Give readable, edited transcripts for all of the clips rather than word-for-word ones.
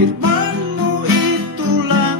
Firman-Mu itulah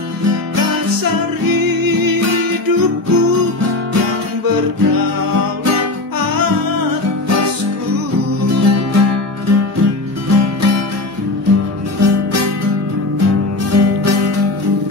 dasar hidupku yang berdaulat atasku.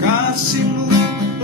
Kasih-Mu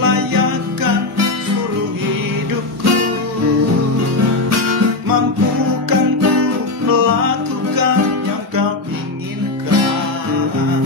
layakkan seluruh hidupku, mampukan ku melakukan yang Kau inginkan.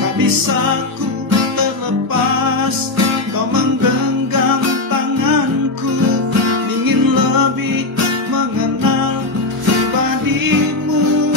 Tak bisa ku terlepas Kau menggenggam tanganku, ingin lebih mengenal pribadi-Mu,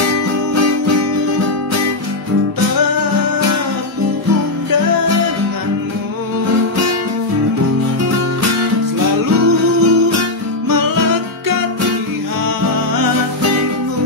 terhubung dengan-Mu, selalu melekat di hati-Mu.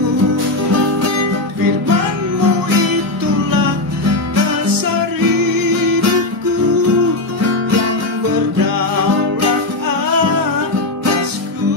Firman-Mu itulah dasar hidupku yang berdaulat atasku.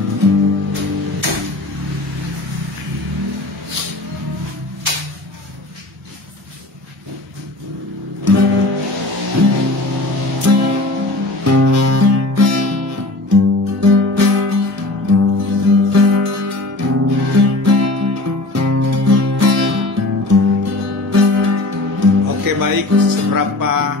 Oke, baik, seberapa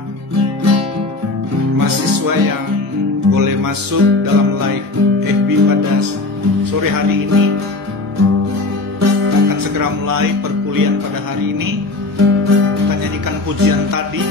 mahasiswa yang boleh masuk dalam live FB pada sore hari ini? Akan segera mulai perkuliahan pada hari ini. Kita nyanyikan pujian tadi,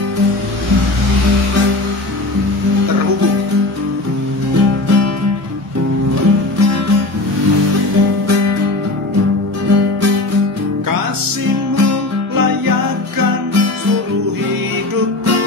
terhubung. Kasih-Mu layakkan seluruh hidupku,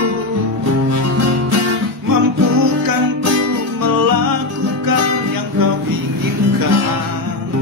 mampukan ku melakukan yang Kau inginkan.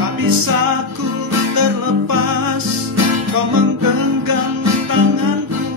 Tak bisa ku terlepas Kau menggenggam tanganku,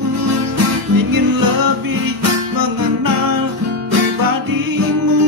ingin lebih mengenal pribadi-Mu,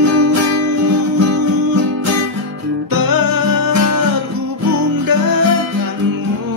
terhubung dengan-Mu,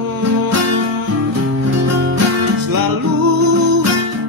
selalu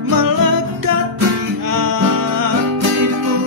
melekat di hati-Mu.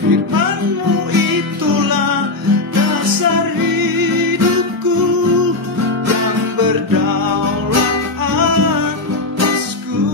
Firman-Mu itulah dasar hidupku yang berdaulat atasku.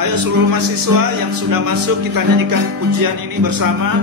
Ayo seluruh mahasiswa yang sudah masuk, kita nyanyikan pujian ini bersama.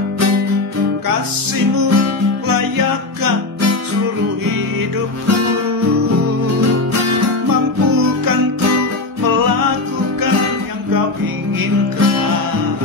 Kasih-Mu layakkan seluruh hidupku, mampukan ku melakukan yang Kau inginkan.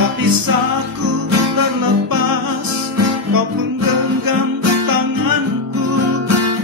Tak bisa ku terlepas Kau menggenggam tanganku,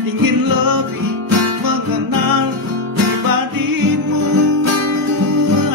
ingin lebih mengenal pribadi-Mu.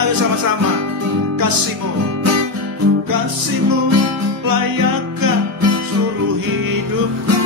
Ayo sama-sama. Kasih-Mu, kasih-Mu layakkan seluruh hidupku,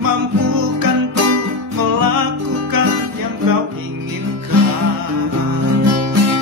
mampukan ku melakukan yang Kau inginkan.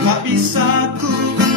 Tak bisa ku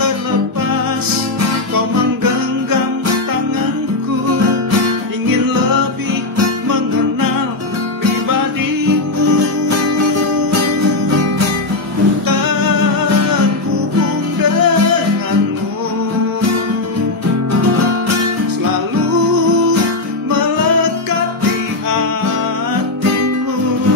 terlepas Kau menggenggam tanganku,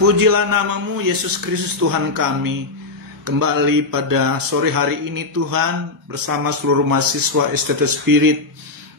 Terpujilah namamu Yesus Kristus Tuhan kami. Kembali pada sore hari ini Tuhan, bersama seluruh mahasiswa STT Spirit,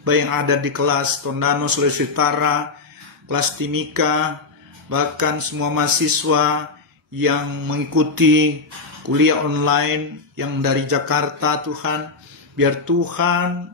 baik yang ada di kelas Tondano, Sulawesi Utara, kelas Timika, bahkan semua mahasiswa yang mengikuti kuliah online yang dari Jakarta Tuhan. Biar Tuhan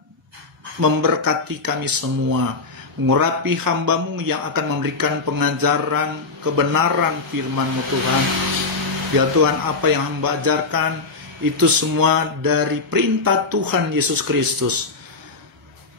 memberkati kami semua, mengurapi hamba-Mu yang akan memberikan pengajaran kebenaran firman-Mu Tuhan. Biar Tuhan apa yang hamba ajarkan itu semua dari perintah Tuhan Yesus Kristus.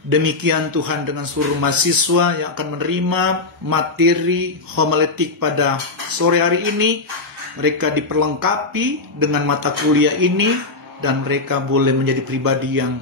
Demikian Tuhan dengan seluruh mahasiswa yang akan menerima materi homiletik pada sore hari ini. Mereka diperlengkapi dengan mata kuliah ini dan mereka boleh menjadi pribadi yang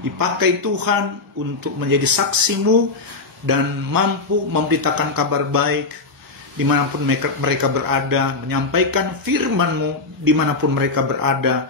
dipakai Tuhan untuk menjadi saksi-Mu dan mampu memberitakan kabar baik dimanapun mereka berada, menyampaikan firman-Mu dimanapun mereka berada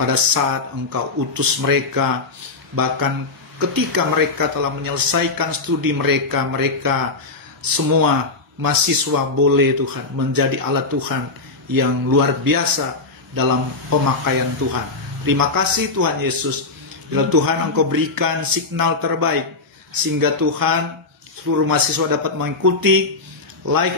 pada saat Engkau utus mereka. Bahkan ketika mereka telah menyelesaikan studi mereka, mereka semua mahasiswa boleh Tuhan menjadi alat Tuhan yang luar biasa dalam pemakaian Tuhan. Terima kasih Tuhan Yesus, bila Tuhan Engkau berikan signal terbaik sehingga Tuhan seluruh mahasiswa dapat mengikuti live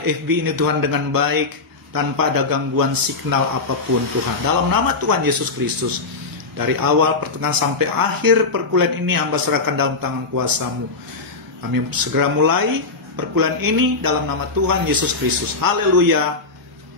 FB ini Tuhan dengan baik tanpa ada gangguan signal apapun Tuhan. Dalam nama Tuhan Yesus Kristus, dari awal pertengahan sampai akhir perkuliahan ini hamba serahkan dalam tangan kuasa-Mu. Kami segera mulai perkuliahan ini dalam nama Tuhan Yesus Kristus. Haleluya.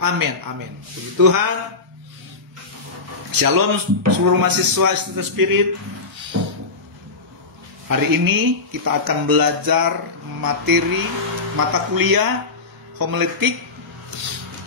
Amin. Amin. Puji Tuhan. Shalom seluruh mahasiswa STT Spirit. Hari ini kita akan belajar materi mata kuliah homiletik.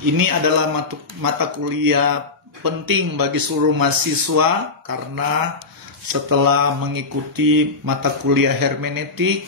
Ini adalah mata kuliah penting bagi seluruh mahasiswa karena setelah mengikuti mata kuliah hermeneutik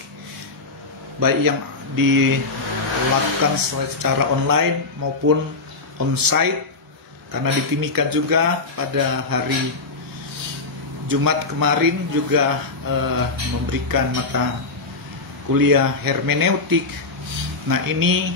baik yang dilakukan secara online maupun onsite, karena di Timika juga pada hari Jumat kemarin juga memberikan mata kuliah hermeneutik. Nah ini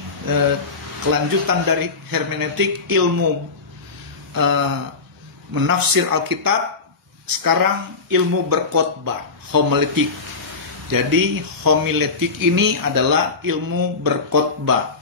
kelanjutan dari hermeneutik, ilmu menafsir Alkitab. Sekarang ilmu berkhotbah, homiletik. Jadi homiletik ini adalah ilmu berkhotbah.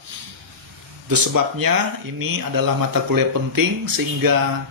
Itu sebabnya ini adalah mata kuliah penting sehingga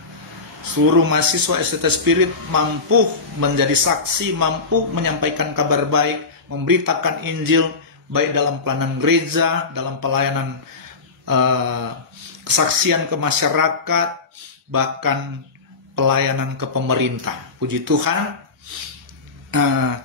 seluruh mahasiswa STT Spirit mampu menjadi saksi, mampu menyampaikan kabar baik, memberitakan Injil, baik dalam pelayanan gereja, dalam pelayanan kesaksian ke masyarakat, bahkan pelayanan ke pemerintah. Puji Tuhan.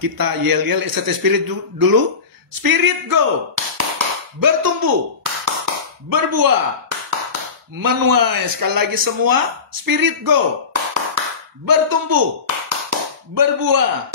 Kita yel-yel STT Spirit dulu. Spirit go! Bertumbuh, berbuah, menuai. Sekali lagi semua, Spirit go, bertumbuh, berbuah,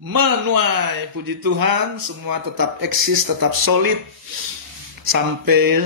menuai. Puji Tuhan, semua tetap eksis, tetap solid sampai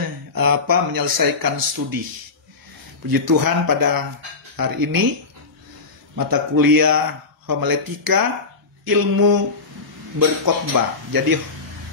menyelesaikan studi. Puji Tuhan, pada hari ini mata kuliah homiletika, ilmu berkhotbah. Jadi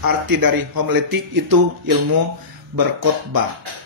arti dari homiletik itu ilmu berkhotbah.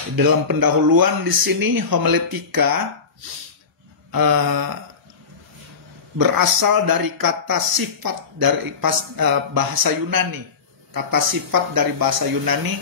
Dalam pendahuluan di sini homiletika berasal dari kata sifat dari bahasa Yunani. Kata sifat dari bahasa Yunani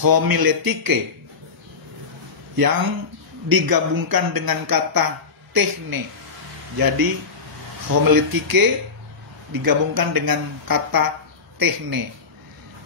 homiletike yang digabungkan dengan kata techne. Jadi homiletike digabungkan dengan kata techne.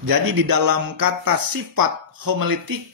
Jadi di dalam kata sifat homiletik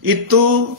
itu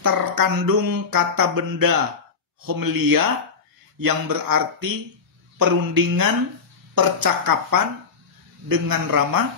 terkandung kata benda homilia yang berarti perundingan, percakapan dengan ramah,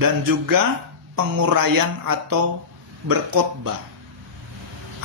dan juga penguraian atau berkhotbah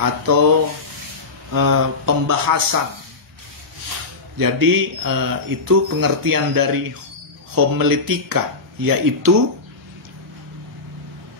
atau pembahasan. Jadi itu pengertian dari homiletika, yaitu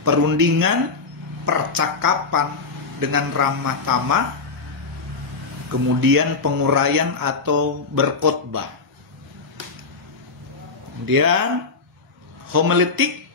perundingan, percakapan dengan ramah tamah, kemudian penguraian atau berkhotbah. Kemudian homiletik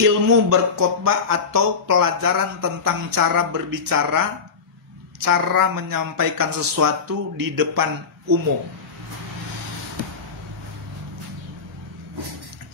ilmu berkhotbah atau pelajaran tentang cara berbicara, cara menyampaikan sesuatu di depan umum.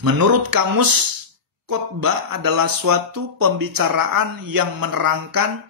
Menurut kamus, khotbah adalah suatu pembicaraan yang menerangkan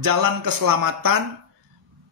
jalan keselamatan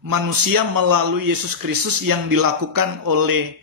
manusia melalui Yesus Kristus yang dilakukan oleh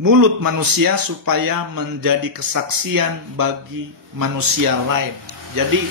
mulut manusia supaya menjadi kesaksian bagi manusia lain. Jadi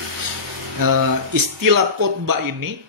istilah khotbah ini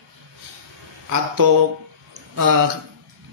atau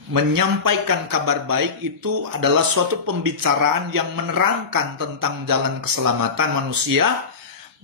menyampaikan kabar baik itu adalah suatu pembicaraan yang menerangkan tentang jalan keselamatan manusia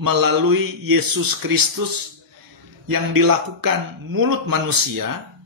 melalui Yesus Kristus yang dilakukan mulut manusia,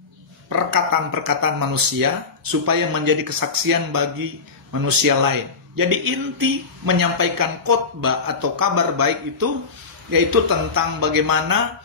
perkataan-perkataan manusia supaya menjadi kesaksian bagi manusia lain. Jadi inti menyampaikan khotbah atau kabar baik itu yaitu tentang bagaimana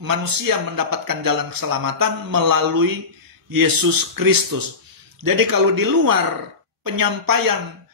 manusia mendapatkan jalan keselamatan melalui Yesus Kristus. Jadi kalau di luar penyampaian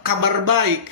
kabar baik,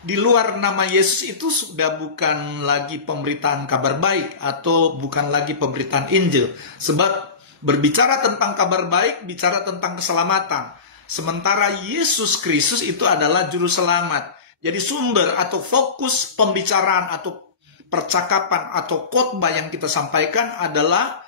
di luar nama Yesus itu sudah bukan lagi pemberitaan kabar baik atau bukan lagi pemberitaan Injil. Sebab berbicara tentang kabar baik, bicara tentang keselamatan. Sementara Yesus Kristus itu adalah juru selamat. Jadi sumber atau fokus pembicaraan atau percakapan atau khotbah yang kita sampaikan adalah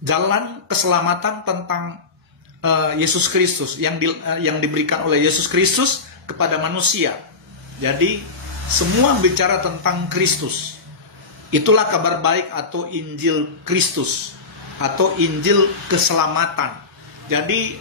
jalan keselamatan tentang Yesus Kristus yang diberikan oleh Yesus Kristus kepada manusia. Jadi semua bicara tentang Kristus. Itulah kabar baik atau Injil Kristus atau Injil keselamatan. Jadi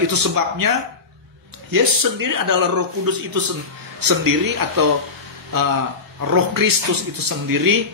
itu sebabnya Yesus sendiri adalah Roh Kudus itu sendiri atau Roh Kristus itu sendiri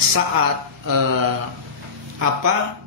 saat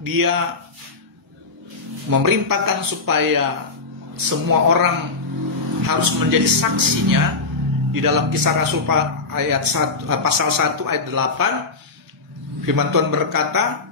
dia memerintahkan supaya semua orang harus menjadi saksinya. Di dalam Kisah Rasul pasal 1 ayat 8, firman Tuhan berkata,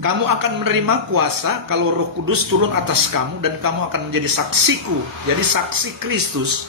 kamu akan menerima kuasa kalau Roh Kudus turun atas kamu dan kamu akan menjadi saksiku. Jadi saksi Kristus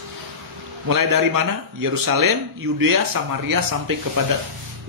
mulai dari mana? Yerusalem, Yudea, Samaria sampai kepada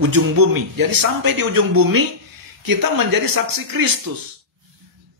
ujung bumi. Jadi sampai di ujung bumi kita menjadi saksi Kristus.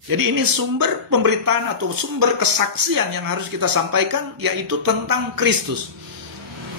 Jadi ini sumber pemberitaan atau sumber kesaksian yang harus kita sampaikan, yaitu tentang Kristus.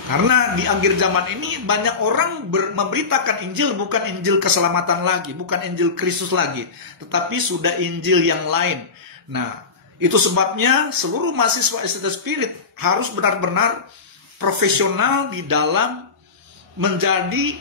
Karena di akhir zaman ini banyak orang memberitakan Injil, bukan Injil keselamatan lagi, bukan Injil Kristus lagi, tetapi sudah Injil yang lain. Nah, itu sebabnya seluruh mahasiswa STT Spirit harus benar-benar profesional di dalam menjadi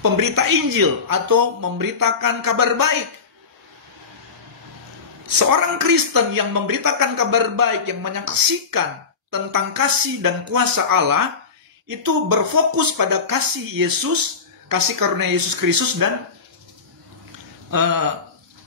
pemberita Injil atau memberitakan kabar baik. Seorang Kristen yang memberitakan kabar baik, yang menyaksikan tentang kasih dan kuasa Allah, itu berfokus pada kasih Yesus, kasih karunia Yesus Kristus, dan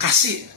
kasih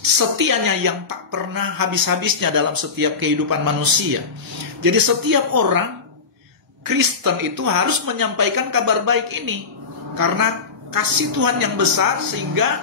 setianya yang tak pernah habis-habisnya dalam setiap kehidupan manusia. Jadi setiap orang Kristen itu harus menyampaikan kabar baik ini karena kasih Tuhan yang besar, sehingga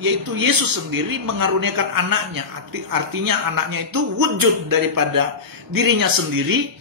yaitu Yesus sendiri mengaruniakan anaknya. Artinya anaknya itu wujud daripada dirinya sendiri,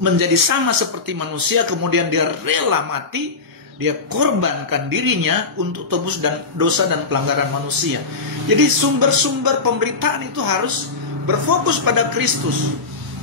menjadi sama seperti manusia, kemudian dia rela mati, dia korbankan dirinya untuk tebus dan dosa dan pelanggaran manusia. Jadi sumber-sumber pemberitaan itu harus berfokus pada Kristus.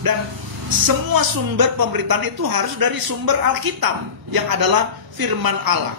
Dan semua sumber pemberitaan itu harus dari sumber Alkitab yang adalah firman Allah.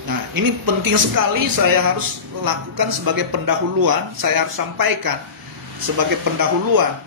Nah, ini penting sekali saya harus lakukan sebagai pendahuluan, saya harus sampaikan sebagai pendahuluan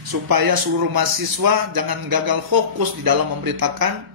supaya seluruh mahasiswa jangan gagal fokus di dalam memberitakan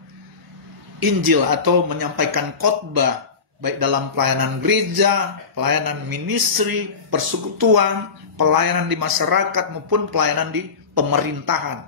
Injil atau menyampaikan khotbah, baik dalam pelayanan gereja, pelayanan ministry, persekutuan, pelayanan di masyarakat maupun pelayanan di pemerintahan.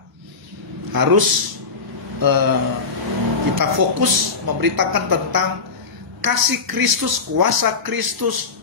Harus kita fokus memberitakan tentang kasih Kristus, kuasa Kristus,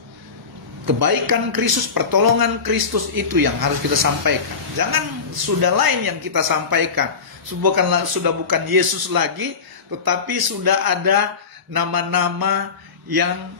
kebaikan Kristus, pertolongan Kristus, itu yang harus kita sampaikan. Jangan sudah lain yang kita sampaikan. Sudah bukan Yesus lagi, tetapi sudah ada nama-nama yang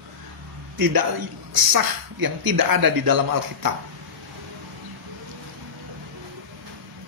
tidak sah, yang tidak ada di dalam Alkitab.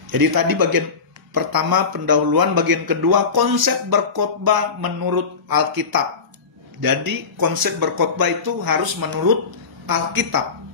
Jadi tadi bagian pertama pendahuluan, bagian kedua konsep berkhotbah menurut Alkitab. Jadi konsep berkhotbah itu harus menurut Alkitab.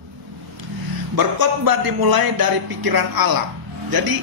Berkhotbah dimulai dari pikiran Allah. Jadi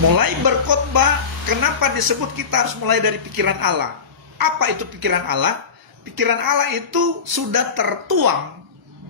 mulai berkhotbah, kenapa disebut kita harus mulai dari pikiran Allah? Apa itu pikiran Allah? Pikiran Allah itu sudah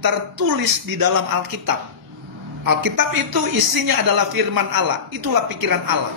tertulis di dalam Alkitab. Alkitab itu isinya adalah firman Allah. Itulah pikiran Allah.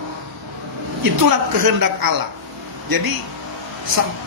Itulah kehendak Allah. Jadi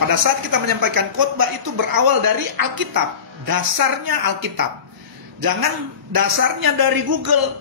pada saat kita menyampaikan khotbah itu berawal dari Alkitab. Dasarnya Alkitab. Jangan dasarnya dari Google.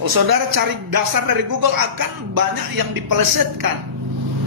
Kalau saudara cari dasar dari Google akan banyak yang dipelesetkan.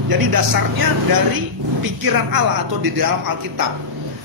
Jadi dasarnya dari pikiran Allah atau di dalam Alkitab.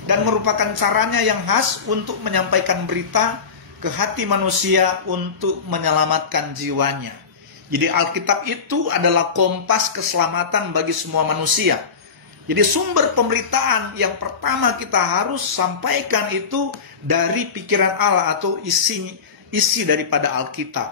Dan merupakan caranya yang khas untuk menyampaikan berita ke hati manusia untuk menyelamatkan jiwanya. Jadi Alkitab itu adalah kompas keselamatan bagi semua manusia. Jadi sumber pemberitaan yang pertama kita harus sampaikan itu dari pikiran Allah atau isi daripada Alkitab.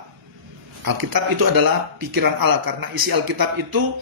Alkitab itu adalah pikiran Allah karena isi Alkitab itu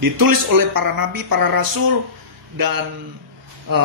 ditulis oleh para nabi, para rasul, dan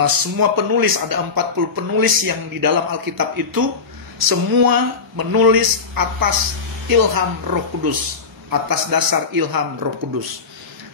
semua penulis, ada 40 penulis yang di dalam Alkitab itu semua menulis atas ilham Roh Kudus, atas dasar ilham Roh Kudus.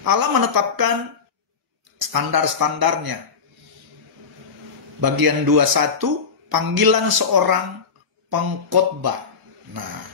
Allah menetapkan standar-standarnya. Bagian 21, panggilan seorang pengkhotbah. Nah,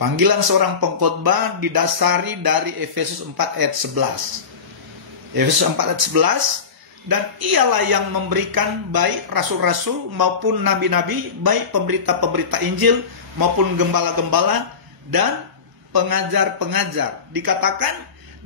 panggilan seorang pengkhotbah didasari dari Efesus 4 ayat 11. Efesus 4 ayat 11, dan ialah yang memberikan baik rasul-rasul maupun nabi-nabi, baik pemberita-pemberita Injil maupun gembala-gembala dan pengajar-pengajar. Dikatakan,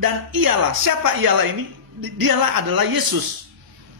dan ialah, siapa ialah ini? Dialah adalah Yesus.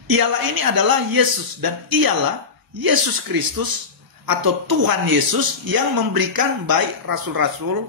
Ialah ini adalah Yesus. Dan ialah Yesus Kristus atau Tuhan Yesus yang memberikan baik rasul-rasul.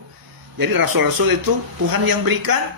Jadi rasul-rasul itu Tuhan yang berikan.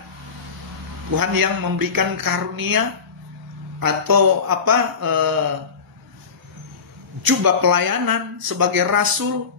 Tuhan yang memberikan karunia atau jubah pelayanan sebagai rasul.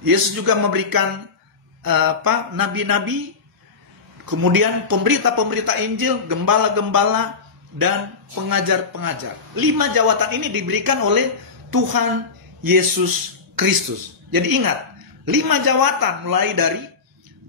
Yesus juga memberikan nabi-nabi, kemudian pemberita-pemberita Injil, gembala-gembala, dan pengajar-pengajar. 5 jawatan ini diberikan oleh Tuhan Yesus Kristus. Jadi ingat, 5 jawatan mulai dari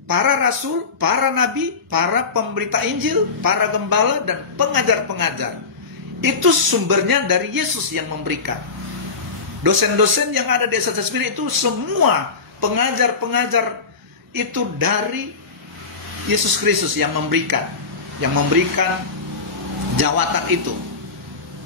para rasul, para nabi, para pemberita Injil, para gembala, dan pengajar-pengajar. Itu sumbernya dari Yesus yang memberikan. Dosen-dosen yang ada di Estetes Spirit itu semua pengajar-pengajar itu dari Yesus Kristus yang memberikan jawatan itu.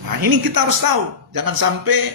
Nah, ini kita harus tahu. Jangan sampai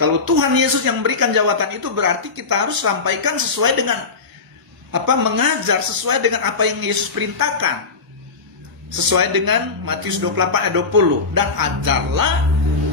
kalau Tuhan Yesus yang memberikan jawatan itu berarti kita harus sampaikan sesuai dengan mengajar sesuai dengan apa yang Yesus perintahkan. Sesuai dengan Matius 28 ayat 20. Dan ajarlah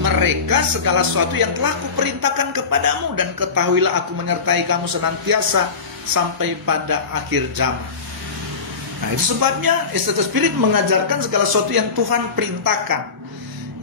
mereka segala sesuatu yang telah kuperintahkan kepadamu, dan ketahuilah aku menyertai kamu senantiasa sampai pada akhir zaman. Nah, itu sebabnya Estetes Spirit mengajarkan segala sesuatu yang Tuhan perintahkan.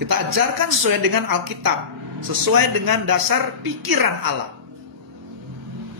Kita ajarkan sesuai dengan Alkitab, sesuai dengan dasar pikiran Allah.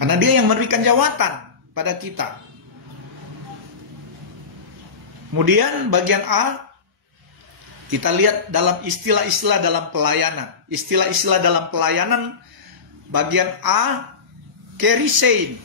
Karena Dia yang memberikan jawatan pada kita. Kemudian bagian A, kita lihat dalam istilah-istilah dalam pelayanan. Istilah-istilah dalam pelayanan, bagian A, kerisein.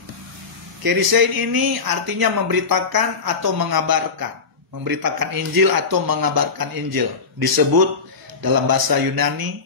Kerisein ini artinya memberitakan atau mengabarkan. Memberitakan Injil atau mengabarkan Injil. Disebut dalam bahasa Yunani,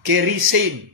kerisein.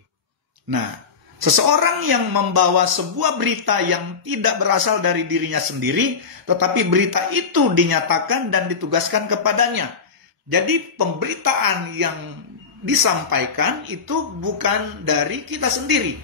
Nah, seseorang yang membawa sebuah berita yang tidak berasal dari dirinya sendiri, tetapi berita itu dinyatakan dan ditugaskan kepadanya. Jadi pemberitaan yang disampaikan itu bukan dari kita sendiri,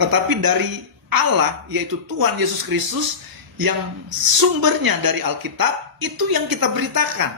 tetapi dari Allah, yaitu Tuhan Yesus Kristus, yang sumbernya dari Alkitab, itu yang kita beritakan.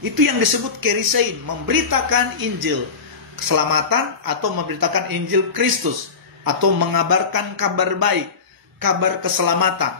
Itu yang disebut kerisein, memberitakan Injil keselamatan atau memberitakan Injil Kristus, atau mengabarkan kabar baik, kabar keselamatan.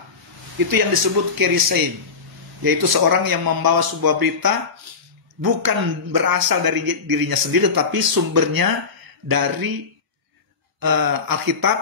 Itu yang disebut kerisein, yaitu seorang yang membawa sebuah berita bukan berasal dari dirinya sendiri, tapi sumbernya dari Alkitab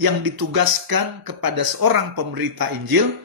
yang ditugaskan kepada seorang pemberita Injil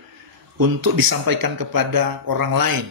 untuk disampaikan kepada orang lain.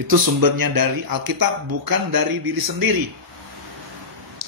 Itu sumbernya dari Alkitab, bukan dari diri sendiri.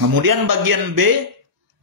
Kemudian bagian B,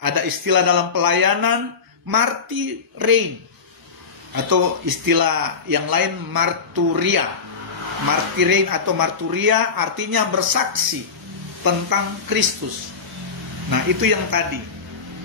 ada istilah dalam pelayanan martyrein, atau istilah yang lain marturia. Martyrein atau marturia artinya bersaksi tentang Kristus. Nah, itu yang tadi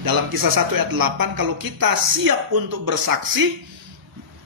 dalam Kisah 1 ayat 8, kalau kita siap untuk bersaksi,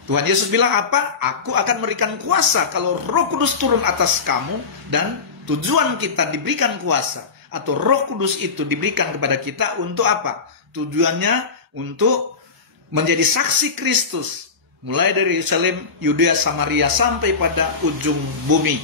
Tuhan Yesus bilang apa? Aku akan memberikan kuasa kalau Roh Kudus turun atas kamu. Dan tujuan kita diberikan kuasa atau Roh Kudus itu diberikan kepada kita untuk apa? Tujuannya untuk menjadi saksi Kristus, mulai dari Yerusalem, Yudea, Samaria, sampai pada ujung bumi.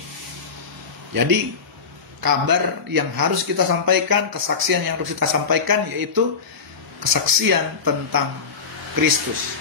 Jadi kabar yang harus kita sampaikan, kesaksian yang harus kita sampaikan, yaitu kesaksian tentang Kristus.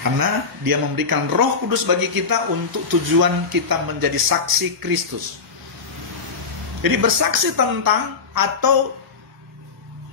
Karena dia memberikan Roh Kudus bagi kita untuk tujuan kita menjadi saksi Kristus. Jadi bersaksi tentang atau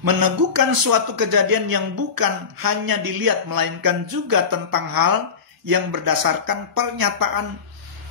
meneguhkan suatu kejadian yang bukan hanya dilihat, melainkan juga tentang hal yang berdasarkan pernyataan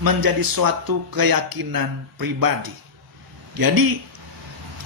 menjadi suatu keyakinan pribadi. Jadi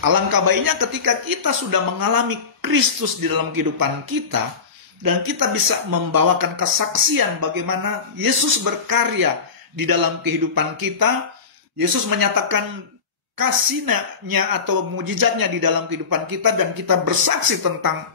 alangkah baiknya ketika kita sudah mengalami Kristus di dalam kehidupan kita, dan kita bisa membawakan kesaksian bagaimana Yesus berkarya di dalam kehidupan kita. Yesus menyatakan kasih-Nya atau mujizatnya di dalam kehidupan kita, dan kita bersaksi tentang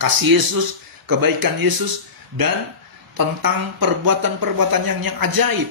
kasih Yesus, kebaikan Yesus, dan tentang perbuatan-perbuatan yang ajaib,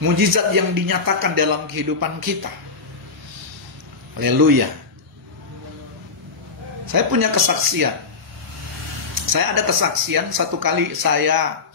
mujizat yang dinyatakan dalam kehidupan kita. Haleluya. Saya punya kesaksian. Saya ada kesaksian, satu kali saya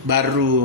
baru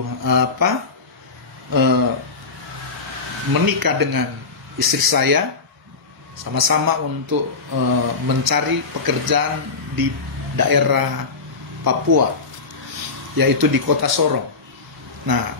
menikah dengan istri saya, sama-sama untuk mencari pekerjaan di daerah Papua, yaitu di kota Sorong. Nah,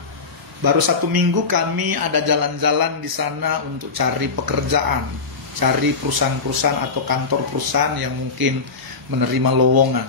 baru 1 minggu kami ada jalan-jalan di sana untuk cari pekerjaan, cari perusahaan-perusahaan atau kantor perusahaan yang mungkin menerima lowongan.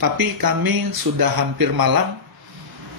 Tapi kami sudah hampir malam,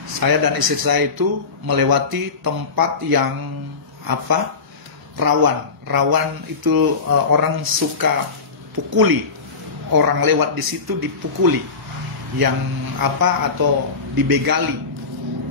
saya dan istri saya itu melewati tempat yang rawan itu, orang suka pukuli, orang lewat di situ dipukuli, yang atau dibegali.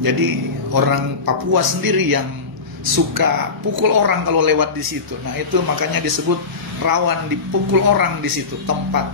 Jadi orang Papua sendiri yang suka pukul orang kalau lewat di situ. Nah, itu makanya disebut rawan dipukul orang di situ tempat.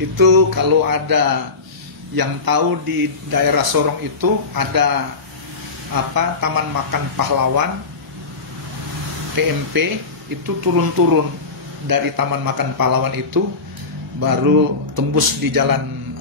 Itu kalau ada yang tahu, di daerah Sorong itu ada Taman Makan Pahlawan, TMP, itu turun-turun dari Taman Makan Pahlawan itu baru tembus di jalan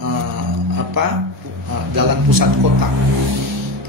jalan pusat kota.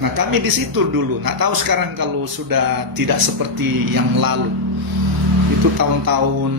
Nah, kami di situ dulu. Nah, tahu sekarang kalau sudah tidak seperti yang lalu. Itu tahun-tahun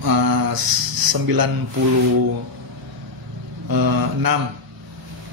96,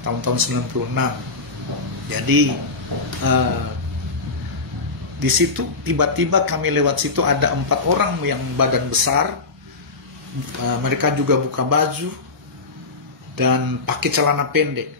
tahun-tahun 96. Jadi di situ tiba-tiba kami lewat situ, ada 4 orang yang badan besar. Mereka juga buka baju dan pakai celana pendek.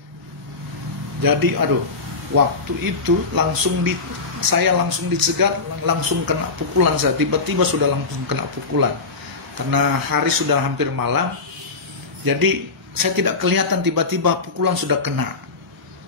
Jadi waktu itu saya langsung dicegat, langsung kena pukulan. Saya tiba-tiba sudah langsung kena pukulan karena hari sudah hampir malam. Jadi saya tidak kelihatan, tiba-tiba pukulan sudah kena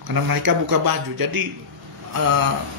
karena mereka buka baju. Jadi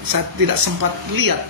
saya tidak sempat lihat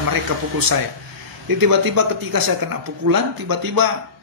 mereka pukul saya. Jadi tiba-tiba ketika saya kena pukulan, tiba-tiba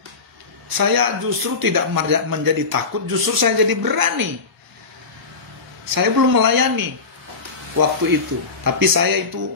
saya justru tidak menjadi takut, justru saya jadi berani. Saya belum melayani waktu itu, tapi saya itu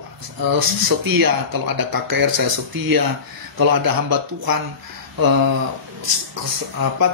setia. Kalau ada KKR saya setia. Kalau ada hamba Tuhan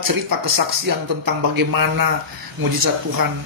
cerita kesaksian tentang bagaimana mujizat Tuhan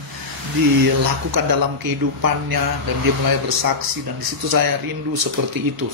dilakukan dalam kehidupannya, dan dia mulai bersaksi, dan di situ saya rindu seperti itu,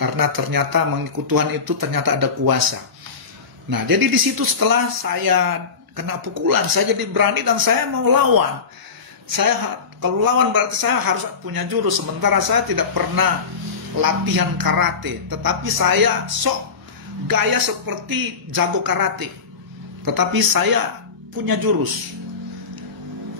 karena ternyata mengikut Tuhan itu ternyata ada kuasa. Nah, jadi di situ setelah saya kena pukulan, saya jadi berani dan saya mau lawan. Kalau lawan berarti saya harus punya jurus, sementara saya tidak pernah latihan karate, tetapi saya gaya seperti jago karate. Tetapi saya punya jurus,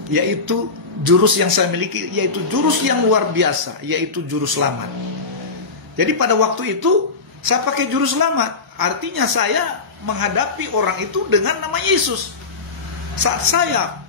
yaitu jurus yang saya miliki, yaitu jurus yang luar biasa, yaitu jurus selamat. Jadi pada waktu itu saya pakai jurus selamat, artinya saya menghadapi orang itu dengan nama Yesus saat saya.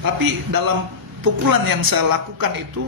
Tapi dalam pukulan yang saya lakukan itu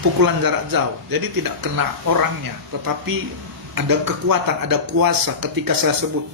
pukulan jarak jauh, jadi tidak kena orangnya, tetapi ada kekuatan, ada kuasa ketika saya sebut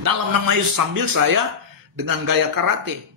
dalam nama Yesus, sambil saya dengan gaya karate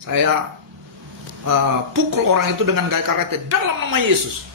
saya pukul orang itu dengan gaya karate dalam nama Yesus.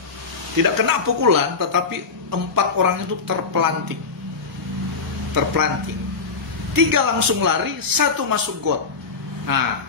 Tidak kena pukulan, tetapi 4 orang itu terpelanting. 3 langsung lari, 1 masuk got. Nah,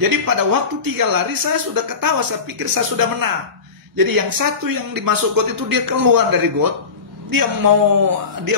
jadi pada waktu 3 lari saya sudah ketawa, saya pikir saya sudah menang. Jadi yang 1 yang dimasuk got itu dia keluar dari got, dia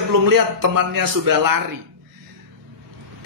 belum lihat temannya sudah lari.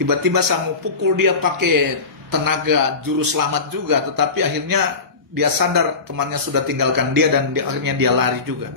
Tiba-tiba saya mau pukul dia pakai tenaga jurus selamat juga, tetapi akhirnya dia sadar temannya sudah tinggalkan dia dan akhirnya dia lari juga.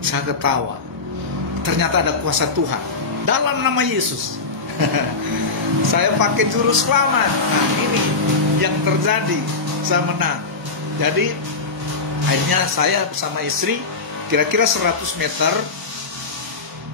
Saya ketawa. Ternyata ada kuasa Tuhan dalam nama Yesus. Saya pakai jurus selamat. Nah, ini yang terjadi, saya menang. Jadi akhirnya saya bersama istri kira-kira 100 meter.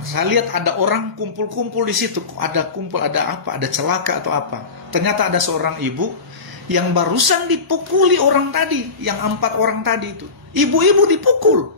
Saya lihat ada orang kumpul-kumpul di situ. Ada kumpul, ada apa? Ada celaka atau apa? Ternyata ada seorang ibu yang barusan dipukuli orang tadi, yang 4 orang tadi itu. Ibu-ibu dipukul.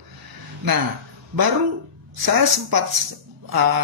Nah, baru saya sempat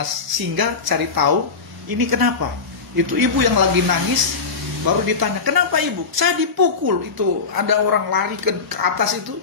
singgah cari tahu ini kenapa. Itu ibu yang lagi nangis, baru ditanya, kenapa ibu? Saya dipukul, itu ada orang lari ke atas itu.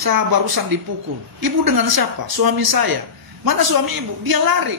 Saya barusan dipukul. Ibu dengan siapa? Suami saya. Mana suami ibu? Dia lari.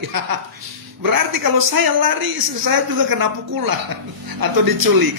Berarti kalau saya lari, saya juga kena pukulan atau diculik.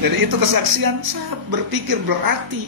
Jadi itu kesaksian. Saya berpikir berarti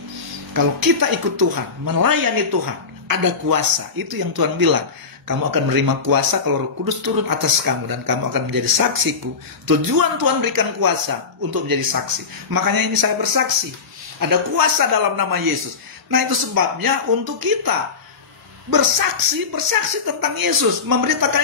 kalau kita ikut Tuhan, melayani Tuhan, ada kuasa. Itu yang Tuhan bilang. Kamu akan menerima kuasa kalau Roh Kudus turun atas kamu, dan kamu akan menjadi saksiku. Tujuan Tuhan berikan kuasa untuk menjadi saksi. Makanya ini saya bersaksi. Ada kuasa dalam nama Yesus. Nah, itu sebabnya untuk kita bersaksi tentang Yesus, memberitakan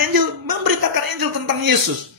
Injil tentang Yesus.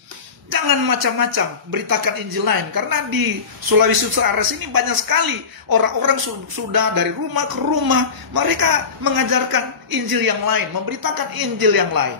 Jangan macam-macam beritakan Injil lain, karena di Sulawesi Utara ini banyak sekali orang-orang sudah dari rumah ke rumah mereka mengajarkan Injil yang lain, memberitakan Injil yang lain.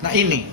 Nah, ini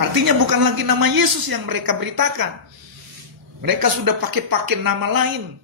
artinya bukan lagi nama Yesus yang mereka beritakan. Mereka sudah pakai nama lain.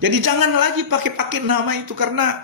Jadi jangan lagi pakai nama itu, karena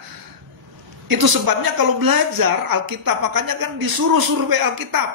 itu sebabnya kalau belajar Alkitab, makanya kan disuruh survei Alkitab,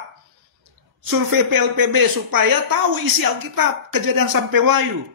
survei PLPB, supaya tahu isi Alkitab, Kejadian sampai Wahyu.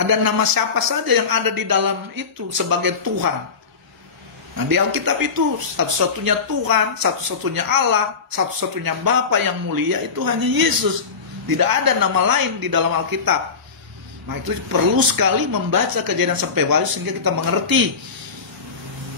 Ada nama siapa saja yang ada di dalam itu sebagai Tuhan. Nah, di Alkitab itu satu-satunya Tuhan, satu-satunya Allah, satu-satunya Bapa yang mulia itu hanya Yesus. Tidak ada nama lain di dalam Alkitab. Nah, itu perlu sekali membaca Kejadian sampai Wahyu sehingga kita mengerti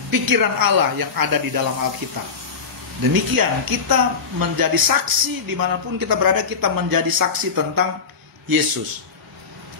pikiran Allah yang ada di dalam Alkitab. Demikian kita menjadi saksi dimanapun kita berada, kita menjadi saksi tentang Yesus.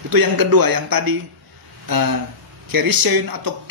Itu yang kedua, yang tadi kerisein atau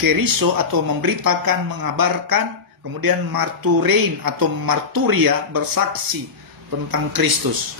keriso atau memberitakan, mengabarkan. Kemudian marturein atau marturia, bersaksi tentang Kristus.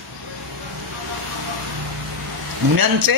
Kemudian C,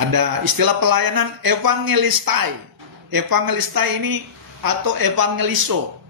ada istilah pelayanan evangelistai. Evangelistai ini atau evangeliso.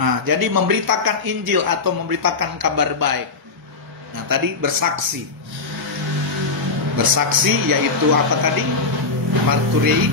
Nah, jadi memberitakan Injil atau memberitakan kabar baik. Nah, tadi bersaksi. Bersaksi yaitu apa tadi? Marturia.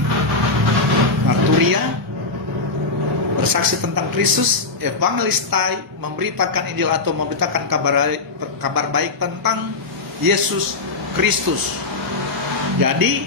Bersaksi tentang Kristus. Evangelistai, memberitakan Injil atau memberitakan kabar baik tentang Yesus Kristus. Jadi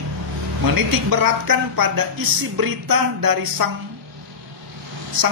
menitik beratkan pada isi berita dari sang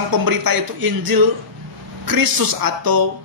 pemberita, itu Injil Kristus atau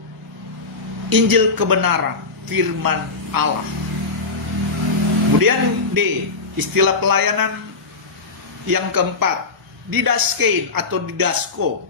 Injil kebenaran, firman Allah. Kemudian D, istilah pelayanan yang keempat, didaskein atau didasko,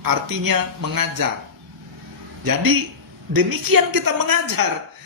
artinya mengajar. Jadi demikian kita mengajar.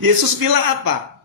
Yesus bilang apa?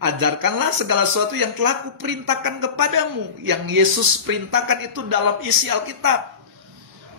Ajarkanlah segala sesuatu yang telah kuperintahkan kepadamu. Yang Yesus perintahkan itu dalam isi Alkitab.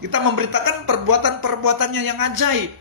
Kita memberitakan perbuatan-perbuatannya yang ajaib.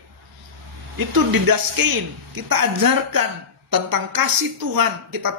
Itu didaskein. Kita ajarkan tentang kasih Tuhan. Kita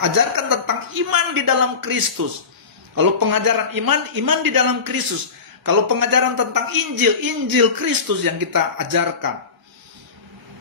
ajarkan tentang iman di dalam Kristus. Kalau pengajaran iman di dalam Kristus. Kalau pengajaran tentang Injil Kristus yang kita ajarkan.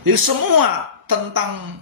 Jadi semua tentang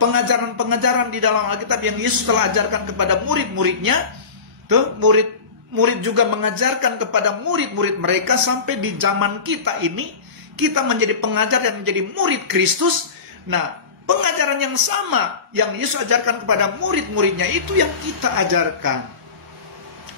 pengajaran-pengajaran di dalam Alkitab yang Yesus telah ajarkan kepada murid-muridnya, tuh murid juga mengajarkan kepada murid-murid mereka sampai di zaman kita ini, kita menjadi pengajar dan menjadi murid Kristus. Nah, pengajaran yang sama yang Yesus ajarkan kepada murid-muridnya itu yang kita ajarkan.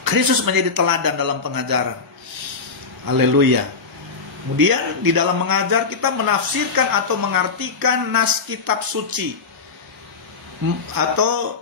Kristus menjadi teladan dalam pengajaran. Haleluya. Kemudian di dalam mengajar kita menafsirkan atau mengartikan nas kitab suci atau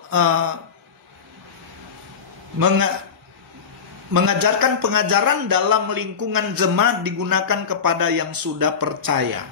mengajarkan pengajaran dalam lingkungan jemaat digunakan kepada yang sudah percaya.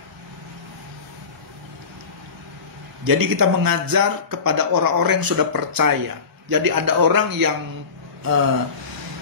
Jadi kita mengajar kepada orang-orang yang sudah percaya. Jadi ada orang yang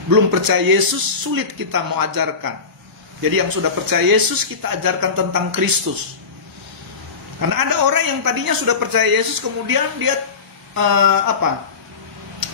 belum percaya Yesus, sulit kita mau ajarkan. Jadi yang sudah percaya Yesus kita ajarkan tentang Kristus. Karena ada orang yang tadinya sudah percaya Yesus kemudian dia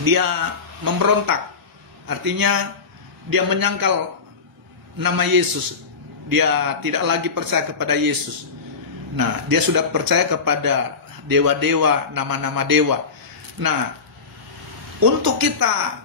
Dia memberontak. Artinya dia menyangkal nama Yesus. Dia tidak lagi percaya kepada Yesus. Nah, dia sudah percaya kepada dewa-dewa, nama-nama dewa. Nah, untuk kita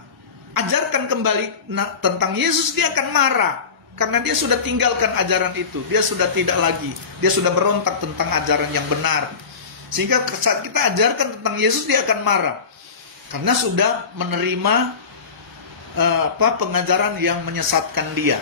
ajarkan kembali tentang Yesus, dia akan marah. Karena dia sudah tinggalkan ajaran itu. Dia sudah tidak lagi. Dia sudah berontak tentang ajaran yang benar. Sehingga saat kita ajarkan tentang Yesus, dia akan marah. Karena sudah menerima pengajaran yang menyesatkan dia.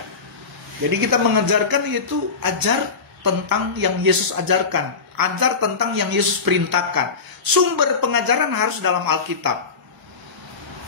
Jadi kita mengajarkan itu ajar tentang yang Yesus ajarkan. Ajar tentang yang Yesus perintahkan. Sumber pengajaran harus dalam Alkitab.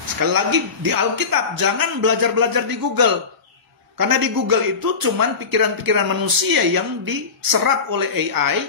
Sekali lagi di Alkitab. Jangan belajar-belajar di Google. Karena di Google itu cuman pikiran-pikiran manusia yang diserap oleh AI.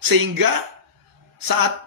Sehingga saat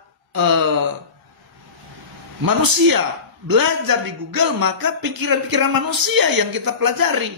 manusia belajar di Google, maka pikiran-pikiran manusia yang kita pelajari.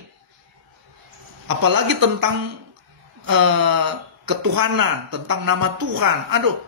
Apalagi tentang ketuhanan, tentang nama Tuhan. Aduh,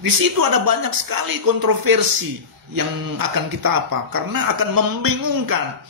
di situ ada banyak sekali kontroversi yang akan kita karena akan membingungkan.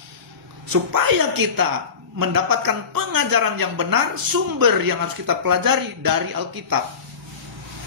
Supaya kita mendapatkan pengajaran yang benar, sumber yang harus kita pelajari dari Alkitab.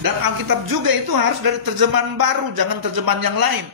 Dan Alkitab juga itu harus dari terjemahan baru, jangan terjemahan yang lain.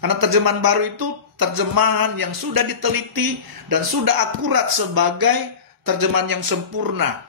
Karena terjemahan baru itu terjemahan yang sudah diteliti dan sudah akurat sebagai terjemahan yang sempurna.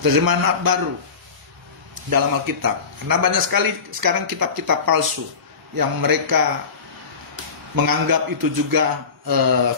Terjemahan baru dalam Alkitab. Karena banyak sekali sekarang kitab-kitab palsu yang mereka menganggap itu juga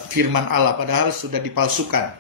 firman Allah, padahal sudah dipalsukan.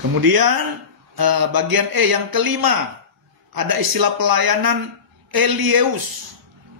Kemudian bagian yang kelima, ada istilah pelayanan Elieus.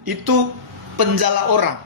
Itu penjala orang.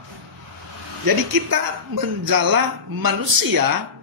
Jadi kita menjala manusia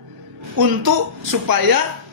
untuk supaya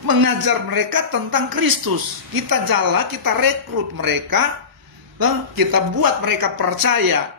mengajar mereka tentang Kristus. Kita jala, kita rekrut mereka, kita buat mereka percaya,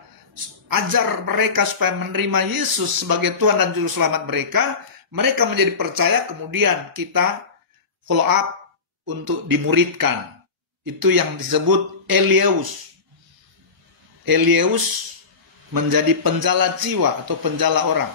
ajar mereka supaya menerima Yesus sebagai Tuhan dan Juru Selamat mereka. Mereka menjadi percaya, kemudian kita follow up untuk dimuridkan. Itu yang disebut Elieus. Elieus menjadi penjala jiwa atau penjala orang.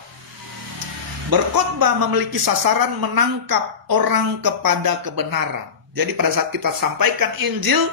Berkhotbah memiliki sasaran menangkap orang kepada kebenaran. Jadi pada saat kita sampaikan Injil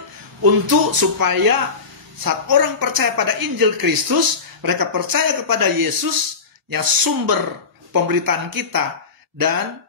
untuk supaya saat orang percaya pada Injil Kristus, mereka percaya kepada Yesus yang sumber pemberitaan kita, dan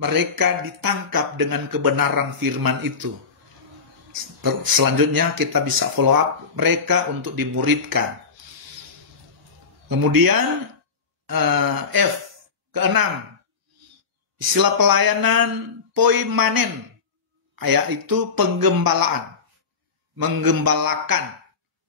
mereka ditangkap dengan kebenaran firman itu. Selanjutnya kita bisa follow up mereka untuk dimuridkan. Kemudian F, keenam, istilah pelayanan poimanen, yaitu penggembalaan, menggembalakan,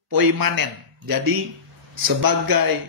poimanen. Jadi sebagai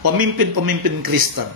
pemimpin-pemimpin Kristen,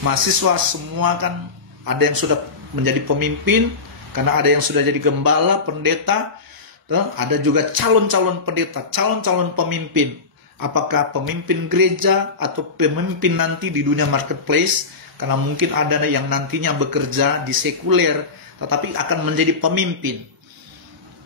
mahasiswa semua kan ada yang sudah menjadi pemimpin, Karena ada yang sudah jadi gembala, pendeta, ada juga calon-calon pendeta, calon-calon pemimpin. Apakah pemimpin gereja atau pemimpin nanti di dunia marketplace? Karena mungkin ada yang nantinya bekerja di sekuler, tetapi akan menjadi pemimpin.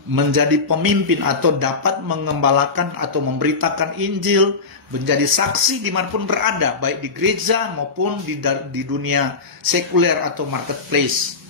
Menjadi pemimpin atau dapat mengembalakan atau memberitakan Injil, menjadi saksi dimanapun berada, baik di gereja maupun di dunia sekuler atau marketplace.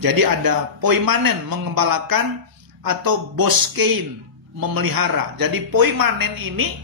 Jadi ada poimanen, mengembalakan, atau boskein, memelihara. Jadi poimanen ini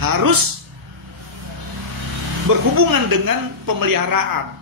harus berhubungan dengan pemeliharaan.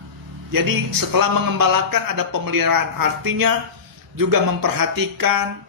Jadi setelah mengembalakan ada pemeliharaan, artinya juga memperhatikan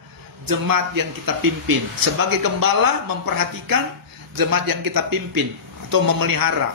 jemaat yang kita pimpin. Sebagai gembala memperhatikan jemaat yang kita pimpin atau memelihara.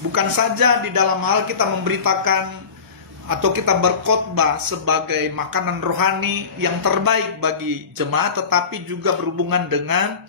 Bukan saja di dalam hal kita memberitakan atau kita berkhotbah sebagai makanan rohani yang terbaik bagi jemaat, tetapi juga berhubungan dengan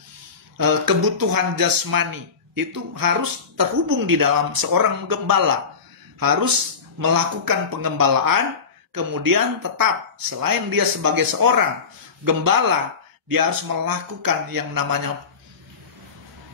kebutuhan jasmani. Itu harus terhubung di dalam seorang gembala. Harus melakukan pengembalaan, kemudian tetap selain dia sebagai seorang gembala, dia harus melakukan yang namanya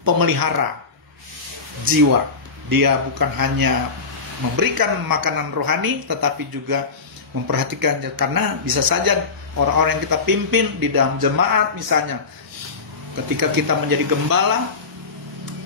pemelihara jiwa. Dia bukan hanya memberikan makanan rohani, tetapi juga memperhatikan, karena bisa saja orang-orang yang kita pimpin di dalam jemaat, misalnya ketika kita menjadi gembala,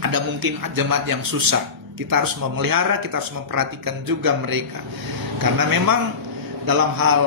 ada mungkin jemaat yang susah. Kita harus memelihara, kita harus memperhatikan juga mereka. Karena memang dalam hal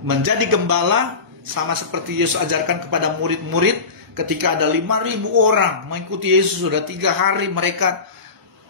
menjadi gembala, sama seperti Yesus ajarkan kepada murid-murid, ketika ada 5.000 orang mengikuti Yesus sudah 3 hari,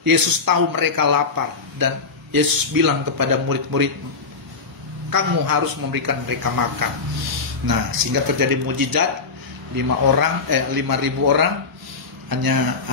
Yesus tahu mereka lapar, dan Yesus bilang kepada murid-murid, kamu harus memberikan mereka makan. Nah, sehingga terjadi mujizat, 5.000 orang hanya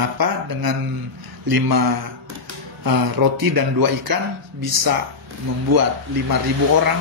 dengan 5 roti dan 2 ikan bisa membuat 5.000 orang,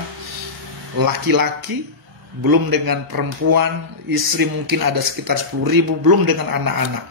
laki-laki, belum dengan perempuan, istri mungkin ada sekitar 10.000, belum dengan anak-anak.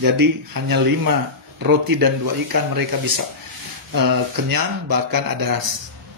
Jadi hanya 5 roti dan 2 ikan mereka bisa kenyang, bahkan ada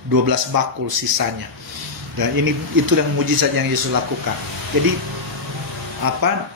12 bakul sisanya. Dan itu yang mujizat yang Yesus lakukan. Jadi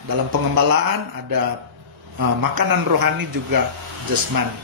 dalam pengembalaan ada makanan rohani juga jasmani.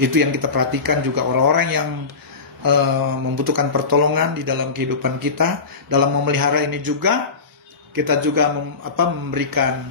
Itu yang kita perhatikan juga orang-orang yang membutuhkan pertolongan di dalam kehidupan kita. Dalam memelihara ini juga kita juga memberikan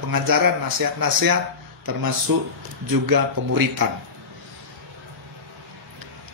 pengajaran, nasihat-nasihat, termasuk juga pemuritan.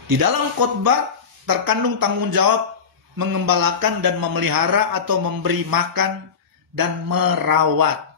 Di dalam khotbah terkandung tanggung jawab mengembalakan dan memelihara atau memberi makan dan merawat.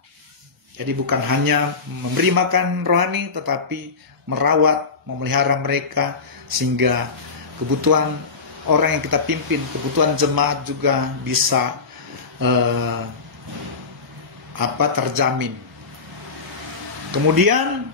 Jadi bukan hanya memberi makan rohani, tetapi merawat, memelihara mereka, sehingga kebutuhan orang yang kita pimpin, kebutuhan jemaat juga bisa terjamin. Kemudian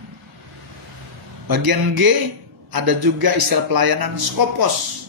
bagian G ada juga istilah pelayanan skopos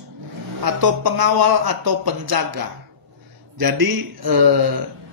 atau pengawal atau penjaga. Jadi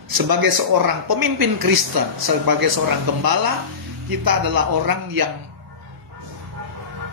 sebagai seorang pemimpin Kristen, sebagai seorang gembala, kita adalah orang yang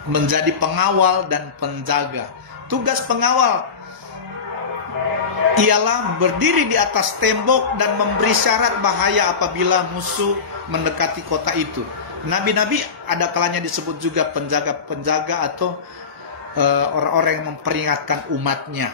menjadi pengawal dan penjaga. Tugas pengawal ialah berdiri di atas tembok dan memberi syarat bahaya apabila musuh mendekati kota itu. Nabi-nabi ada kalanya disebut juga penjaga-penjaga atau orang-orang yang memperingatkan umatnya.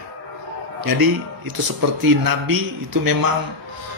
Jadi itu seperti nabi, itu memang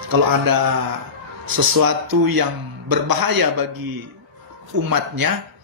kalau ada sesuatu yang berbahaya bagi umatnya.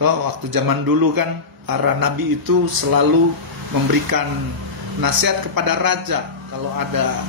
Waktu zaman dulu kan para nabi itu selalu memberikan nasihat kepada raja. Kalau ada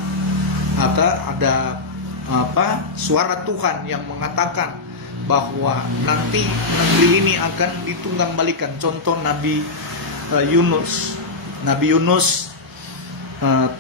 suara Tuhan yang mengatakan bahwa nanti negeri ini akan ditunggang balikan. Contoh Nabi Yunus. Nabi Yunus,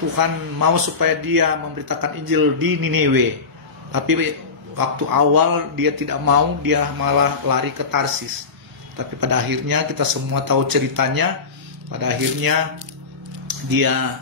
Tuhan mau supaya dia memberitakan Injil di Niniwe. Tapi waktu awal dia tidak mau, dia malah lari ke Tarsis. Tapi pada akhirnya kita semua tahu ceritanya. Pada akhirnya dia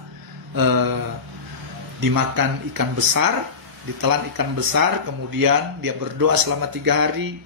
dimakan ikan besar, ditelan ikan besar, kemudian dia berdoa selama 3 hari,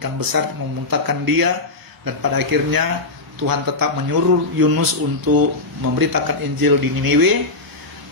ikan besar memuntahkan dia, dan pada akhirnya Tuhan tetap menyuruh Yunus untuk memberitakan Injil di Niniwe.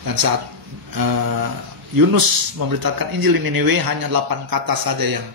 Dan saat Yunus memberitakan Injil di Niniwe, hanya 8 kata saja yang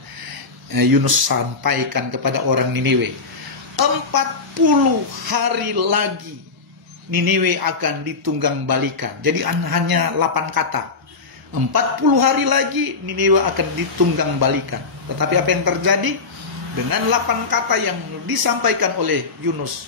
Yunus sampaikan kepada orang Niniwe. 40 hari lagi Niniwe akan ditunggang balikan. Jadi hanya 8 kata. 40 hari lagi Niniwe akan ditunggang balikan. Tetapi apa yang terjadi? Dengan 8 kata yang disampaikan oleh Yunus,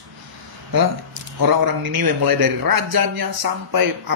orang-orang Niniwe mulai dari rajanya sampai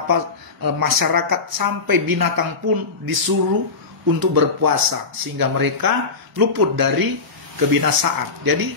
masyarakat sampai binatang pun disuruh untuk berpuasa sehingga mereka luput dari kebinasaan. Jadi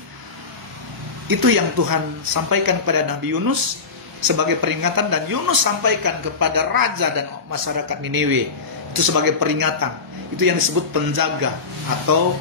itu yang Tuhan sampaikan kepada Nabi Yunus sebagai peringatan, dan Yunus sampaikan kepada raja dan masyarakat Niniwe itu sebagai peringatan. Itu yang disebut penjaga atau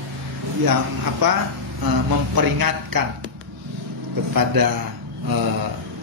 yang memperingatkan kepada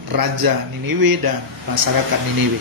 raja Niniwe dan masyarakat Niniwe,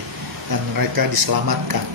dan mereka diselamatkan.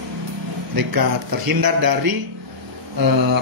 Mereka terhindar dari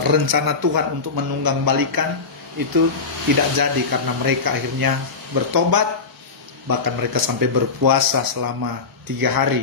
rencana Tuhan untuk menunggang balikan itu tidak jadi karena mereka akhirnya bertobat, bahkan mereka sampai berpuasa selama 3 hari.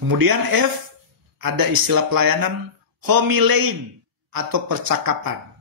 Kemudian F, ada istilah pelayanan homilein atau percakapan.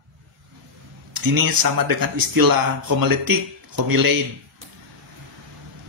Ini sama dengan istilah homiletik, homilein.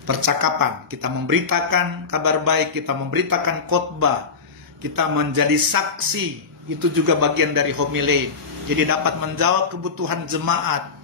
Percakapan, kita memberitakan kabar baik, kita memberitakan khotbah, kita menjadi saksi, itu juga bagian dari homilein. Jadi dapat menjawab kebutuhan jemaat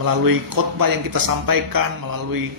melalui khotbah yang kita sampaikan, melalui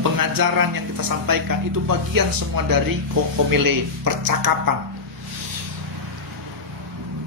pengajaran yang kita sampaikan, itu bagian semua dari homilein, percakapan.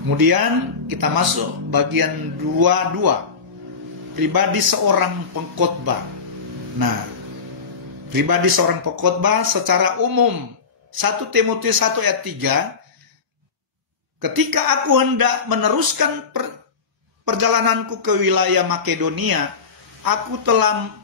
Kemudian kita masuk bagian 22, pribadi seorang pengkhotbah. Nah, pribadi seorang pengkhotbah secara umum, 1 Timotius 1 ayat 3, ketika aku hendak meneruskan perjalananku ke wilayah Makedonia, aku telah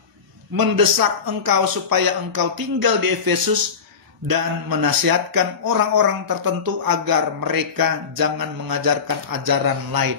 mendesak engkau supaya engkau tinggal di Efesus dan menasihatkan orang-orang tertentu agar mereka jangan mengajarkan ajaran lain.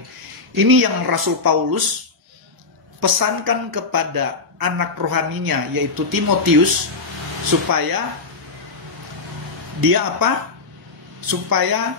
Ini yang Rasul Paulus pesankan kepada anak rohaninya, yaitu Timotius, supaya dia supaya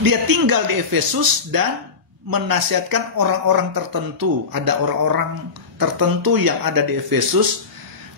dia tinggal di Efesus dan menasihatkan orang-orang tertentu. Ada orang-orang tertentu yang ada di Efesus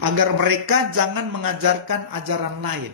agar mereka jangan mengajarkan ajaran lain.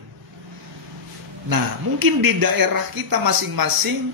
Nah, mungkin di daerah kita masing-masing,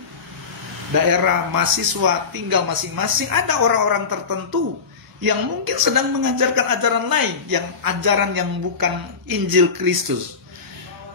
daerah mahasiswa tinggal masing-masing, ada orang-orang tertentu yang mungkin sedang mengajarkan ajaran lain, yang ajaran yang bukan Injil Kristus.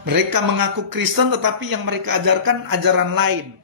Mereka mengaku Kristen tetapi yang mereka ajarkan ajaran lain.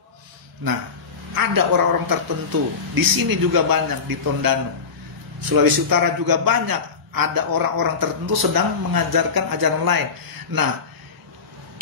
Nah, ada orang-orang tertentu. Di sini juga banyak, di Tondano, Sulawesi Utara juga banyak. Ada orang-orang tertentu sedang mengajarkan ajaran lain. Nah,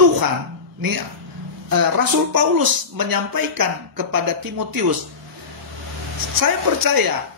Tuhan, Rasul Paulus menyampaikan kepada Timotius, saya percaya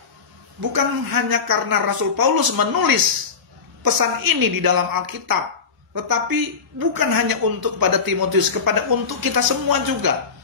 bukan hanya karena Rasul Paulus menulis pesan ini di dalam Alkitab, tetapi bukan hanya untuk pada Timotius, untuk kita semua juga.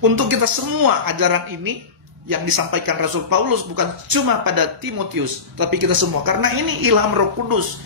Untuk kita semua, ajaran ini yang disampaikan Rasul Paulus bukan cuma pada Timotius, tapi kita semua. Karena ini ilham Roh Kudus.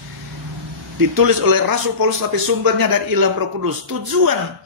Ditulis oleh Rasul Paulus, tapi sumbernya dari ilham Roh Kudus. Tujuan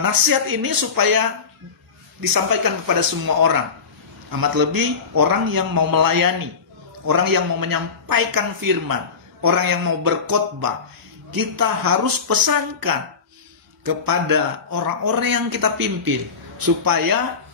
nasihat ini supaya disampaikan kepada semua orang. Amat lebih orang yang mau melayani, orang yang mau menyampaikan firman, orang yang mau berkhotbah. Kita harus pesankan kepada orang-orang yang kita pimpin supaya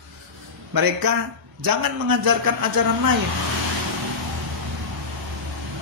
mereka jangan mengajarkan ajaran lain.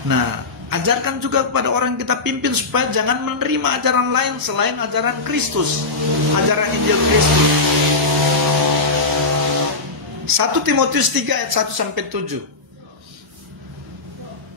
Nah, ajarkan juga kepada orang yang kita pimpin supaya jangan menerima ajaran lain selain ajaran Kristus, ajaran Injil Kristus. 1 Timotius 3 ayat 1-7.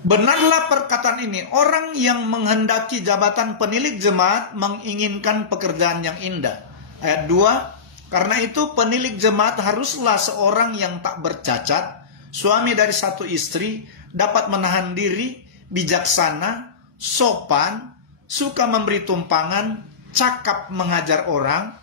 Benarlah perkataan ini, orang yang menghendaki jabatan penilik jemaat menginginkan pekerjaan yang indah. Ayat 2, karena itu penilik jemaat haruslah seorang yang tak bercacat, suami dari 1 istri, dapat menahan diri, bijaksana, sopan, suka memberi tumpangan, cakap mengajar orang,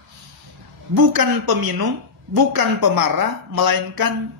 bukan peminum, bukan pemarah, melainkan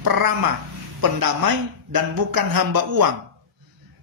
peramah, pendamai, dan bukan hamba uang.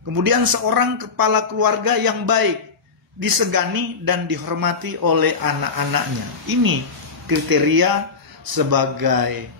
Kemudian seorang kepala keluarga yang baik, disegani dan dihormati oleh anak-anaknya. Ini kriteria sebagai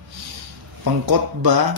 pengkhotbah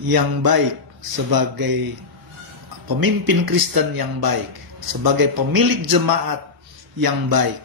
yang baik, sebagai pemimpin Kristen yang baik, sebagai pemilik jemaat yang baik.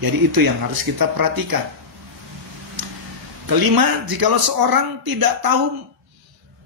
Jadi itu yang harus kita perhatikan. Kelima, jikalau seorang tidak tahu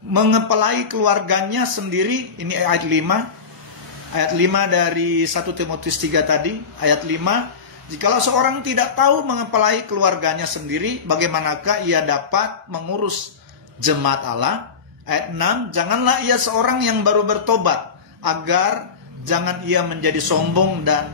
mengepelai keluarganya sendiri, ini ayat 5. Ayat 5 dari 1 Timotius 3 tadi, ayat 5. Jikalau seorang tidak tahu mengepelai keluarganya sendiri, bagaimanakah ia dapat mengurus jemaat Allah? Ayat 6, janganlah ia seorang yang baru bertobat, agar jangan ia menjadi sombong dan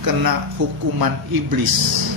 kena hukuman iblis.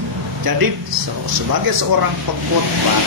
Jadi sebagai seorang pengkhotbah,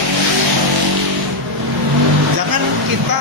jangan kita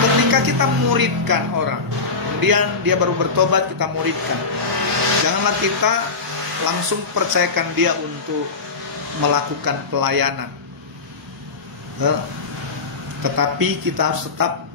ketika kita muridkan orang, kemudian dia baru bertobat, kita muridkan, janganlah kita langsung percayakan dia untuk melakukan pelayanan. Tetapi kita harus tetap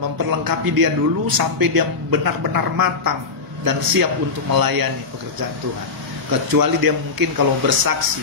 memperlengkapi dia dulu sampai dia benar-benar matang dan siap untuk melayani pekerjaan Tuhan. Kecuali dia mungkin kalau bersaksi,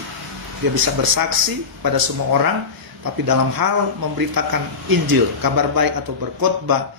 dia bisa bersaksi pada semua orang, tapi dalam hal memberitakan Injil, kabar baik atau berkhotbah,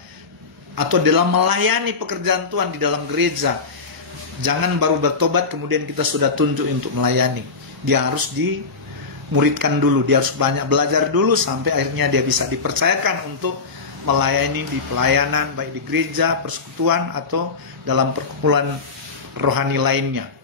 atau dalam melayani pekerjaan Tuhan di dalam gereja, jangan baru bertobat kemudian kita sudah tunjuk untuk melayani. Dia harus dimuridkan dulu, dia harus banyak belajar dulu sampai akhirnya dia bisa dipercayakan untuk melayani di pelayanan, baik di gereja, persekutuan, atau dalam perkumpulan rohani lainnya.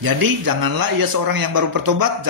Jadi janganlah ia seorang yang baru bertobat,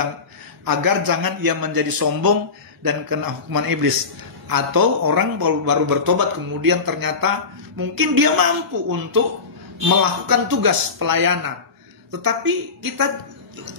agar jangan ia menjadi sombong dan kena hukuman iblis. Atau orang baru bertobat kemudian ternyata mungkin dia mampu untuk melakukan tugas pelayanan, tetapi kita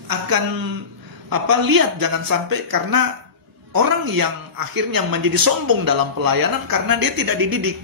akan lihat jangan sampai karena orang yang akhirnya menjadi sombong dalam pelayanan karena dia tidak dididik.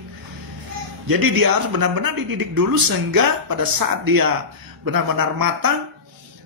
Jadi dia harus benar-benar dididik dulu sehingga pada saat dia benar-benar matang,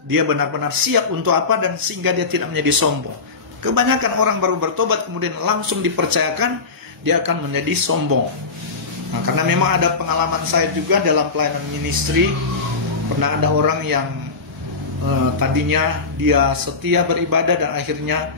dia benar-benar siap untuk dan sehingga dia tidak menjadi sombong. Kebanyakan orang baru bertobat kemudian langsung dipercayakan, dia akan menjadi sombong. Nah, karena memang ada pengalaman saya juga dalam pelayanan ministry, pernah ada orang yang tadinya dia setia beribadah dan akhirnya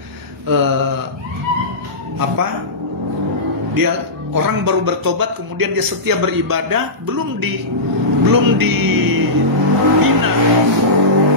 dia orang baru bertobat kemudian dia setia beribadah, belum dibina,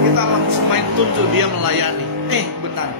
kita langsung main tunjuk dia melayani. Benar,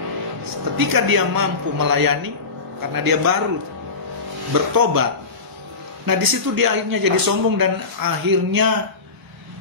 ketika dia mampu melayani karena dia baru bertobat, nah di situ dia akhirnya jadi sombong dan akhirnya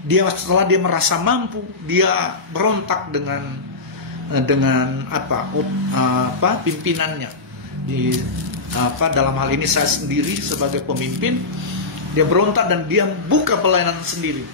dia setelah dia merasa mampu, dia berontak dengan pimpinannya. Dalam hal ini saya sendiri sebagai pemimpin, dia berontak dan dia buka pelayanan sendiri.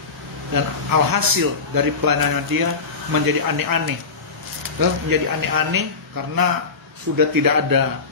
Dan alhasil dari pelayanan dia menjadi aneh-aneh. Menjadi aneh-aneh karena sudah tidak ada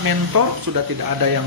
mentor, sudah tidak ada yang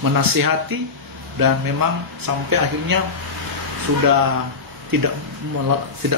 menasihati, dan memang sampai akhirnya sudah tidak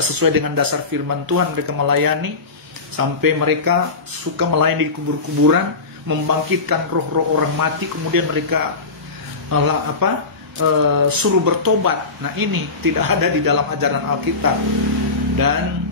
sesuai dengan dasar firman Tuhan mereka melayani, sampai mereka suka melayani di kubur-kuburan, membangkitkan roh-roh orang mati, kemudian mereka suruh bertobat. Nah, ini tidak ada di dalam ajaran Alkitab. Dan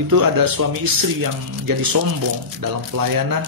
itu ada suami istri yang jadi sombong dalam pelayanan,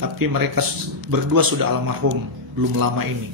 tapi mereka berdua sudah almarhum belum lama ini,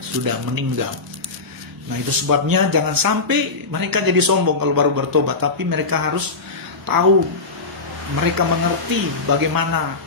sudah meninggal. Nah, itu sebabnya jangan sampai mereka jadi sombong kalau baru bertobat, tapi mereka harus tahu, mereka mengerti bagaimana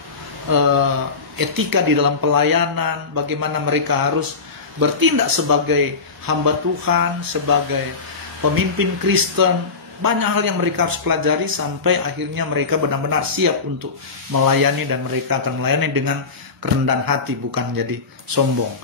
etika di dalam pelayanan, bagaimana mereka harus bertindak sebagai hamba Tuhan, sebagai pemimpin Kristen. Banyak hal yang mereka harus pelajari sampai akhirnya mereka benar-benar siap untuk melayani, dan mereka akan melayani dengan kerendahan hati, bukan jadi sombong.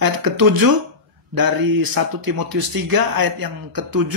Ayat ke-7 dari 1 Timotius 3 ayat yang ke-7,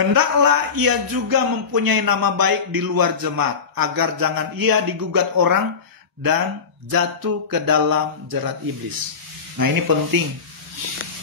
hendaklah ia juga mempunyai nama baik di luar jemaat, agar jangan ia digugat orang dan jatuh ke dalam jerat iblis. Nah, ini penting.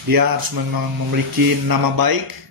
Dia harus memang memiliki nama baik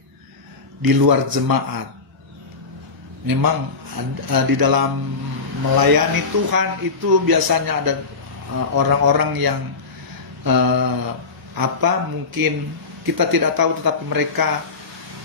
di luar jemaat. memang di dalam melayani Tuhan itu biasanya ada orang-orang yang mungkin kita tidak tahu, tetapi mereka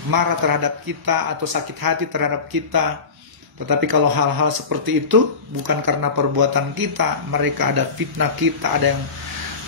marah terhadap kita atau sakit hati terhadap kita. Tetapi kalau hal-hal seperti itu bukan karena perbuatan kita, mereka ada fitnah kita, ada yang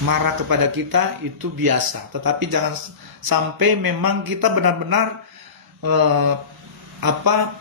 marah kepada kita, itu biasa. Tetapi jangan sampai memang kita benar-benar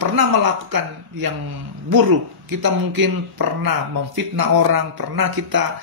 pernah melakukan yang buruk. Kita mungkin pernah memfitnah orang, pernah kita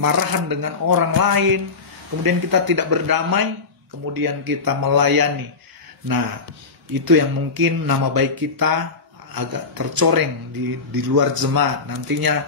marahan dengan orang lain, kemudian kita tidak berdamai, kemudian kita melayani. Nah, itu yang mungkin nama baik kita agak tercoreng di luar jemaat nantinya,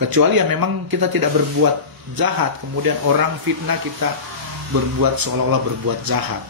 kecuali ya memang kita tidak berbuat jahat, kemudian orang fitnah kita berbuat seolah-olah berbuat jahat.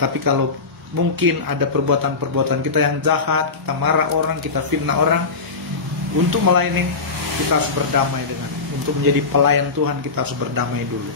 Tapi kalau mungkin ada perbuatan-perbuatan kita yang jahat, kita marah orang, kita fitnah orang, untuk melayani kita harus berdamai dengan, untuk menjadi pelayan Tuhan kita harus berdamai dulu,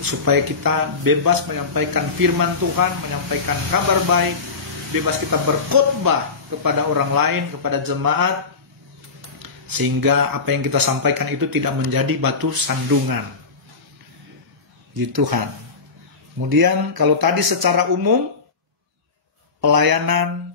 supaya kita bebas menyampaikan firman Tuhan, menyampaikan kabar baik, bebas kita berkhotbah kepada orang lain, kepada jemaat, sehingga apa yang kita sampaikan itu tidak menjadi batu sandungan di Tuhan. Kemudian kalau tadi secara umum pelayanan,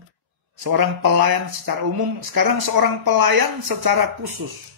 seorang pelayan secara umum, sekarang seorang pelayan secara khusus.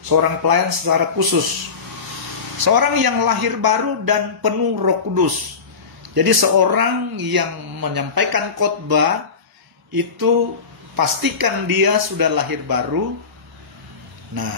Seorang pelayan secara khusus, seorang yang lahir baru dan penuh Roh Kudus. Jadi seorang yang menyampaikan khotbah itu pastikan dia sudah lahir baru. Nah,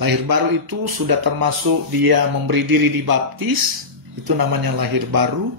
lahir baru itu sudah termasuk dia memberi diri dibaptis, itu namanya lahir baru,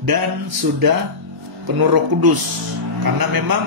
dan sudah penuh Roh Kudus. Karena memang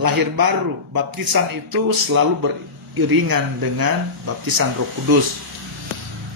lahir baru, baptisan itu selalu beriringan dengan baptisan Roh Kudus.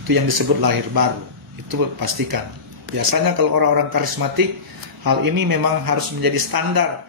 Itu yang disebut lahir baru. Itu pastikan. Biasanya kalau orang-orang karismatik, hal ini memang harus menjadi standar,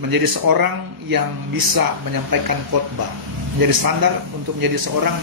menjadi seorang yang bisa menyampaikan khotbah, menjadi standar untuk menjadi seorang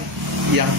yang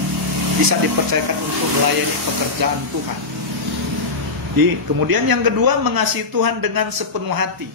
bisa dipercayakan untuk melayani pekerjaan Tuhan. Kemudian yang kedua, mengasihi Tuhan dengan sepenuh hati.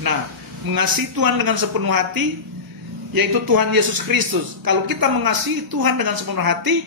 Nah, mengasihi Tuhan dengan sepenuh hati, yaitu Tuhan Yesus Kristus. Kalau kita mengasihi Tuhan dengan sepenuh hati,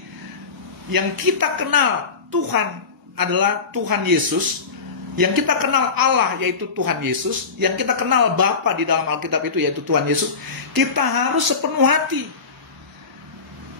yang kita kenal Tuhan adalah Tuhan Yesus, yang kita kenal Allah yaitu Tuhan Yesus, yang kita kenal Bapa di dalam Alkitab itu yaitu Tuhan Yesus, kita harus sepenuh hati.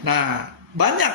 Nah, banyak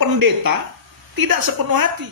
pendeta tidak sepenuh hati.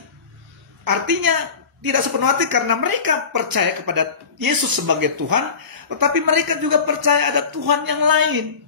Artinya tidak sepenuh hati karena mereka percaya kepada Yesus sebagai Tuhan, tetapi mereka juga percaya ada Tuhan yang lain.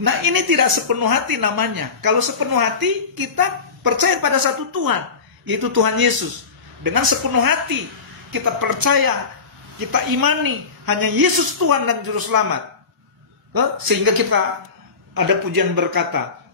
Nah, ini tidak sepenuh hati namanya. Kalau sepenuh hati, kita percaya pada satu Tuhan, yaitu Tuhan Yesus. Dengan sepenuh hati kita percaya, kita imani hanya Yesus Tuhan dan Juru Selamat. Sehingga kita ada pujian berkata,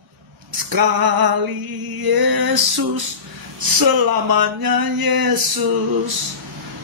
sekali Yesus, selamanya Yesus,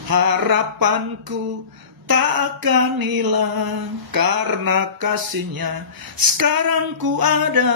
harapanku tak akan hilang karena kasih-Nya. Sekarang ku ada,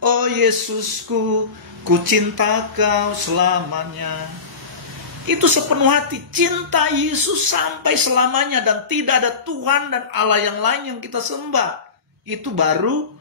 oh Yesusku, ku cinta Kau selamanya. Itu sepenuh hati, cinta Yesus sampai selamanya, dan tidak ada Tuhan dan Allah yang lain yang kita sembah. Itu baru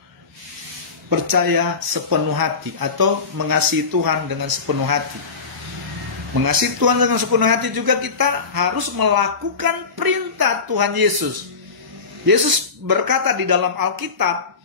percaya sepenuh hati atau mengasihi Tuhan dengan sepenuh hati. Mengasihi Tuhan dengan sepenuh hati juga kita harus melakukan perintah Tuhan Yesus. Yesus berkata di dalam Alkitab,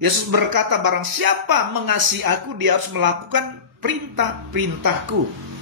Yesus berkata, barang siapa mengasihi aku, dia harus melakukan perintah-perintahku.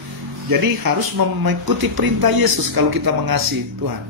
Jadi harus mengikuti perintah Yesus kalau kita mengasihi Tuhan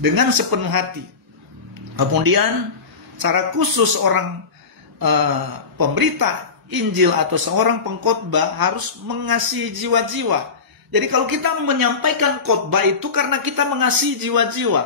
dengan sepenuh hati. Kemudian cara khusus orang pemberita Injil atau seorang pengkhotbah harus mengasihi jiwa-jiwa. Jadi kalau kita menyampaikan khotbah itu karena kita mengasihi jiwa-jiwa.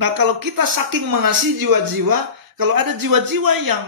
Nah, kalau kita saking mengasihi jiwa-jiwa, kalau ada jiwa-jiwa yang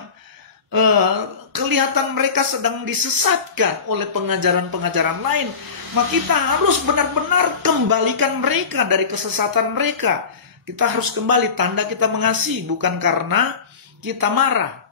kelihatan mereka sedang disesatkan oleh pengajaran-pengajaran lain, maka kita harus benar-benar kembalikan mereka dari kesesatan mereka. Kita harus kembali, tanda kita mengasihi, bukan karena kita marah.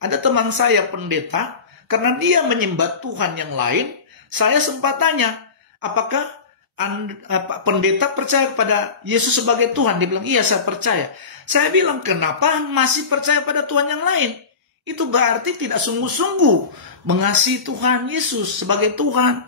Ada teman saya pendeta, karena dia menyembah Tuhan yang lain, saya sempat tanya, apakah pendeta percaya kepada Yesus sebagai Tuhan. Dia bilang, iya saya percaya. Saya bilang, kenapa masih percaya pada Tuhan yang lain? Itu berarti tidak sungguh-sungguh mengasihi Tuhan Yesus sebagai Tuhan.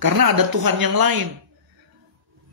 Karena ada Tuhan yang lain.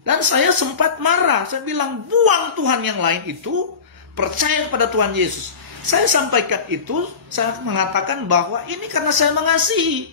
Dan saya sempat marah. Saya bilang, buang Tuhan yang lain itu, percaya kepada Tuhan Yesus. Saya sampaikan itu, saya mengatakan bahwa ini karena saya mengasihi.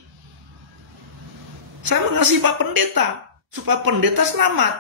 Saya mengasihi Pak Pendeta, supaya pendeta selamat.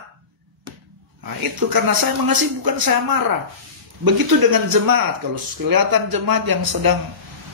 Nah, itu karena saya mengasihi, bukan saya marah. Begitu dengan jemaat. Kalau kelihatan jemaat yang sedang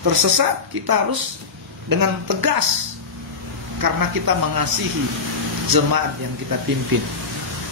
tersesat, kita harus dengan tegas. Karena kita mengasihi jemaat yang kita pimpin.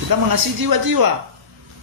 Kita mengasihi jiwa-jiwa.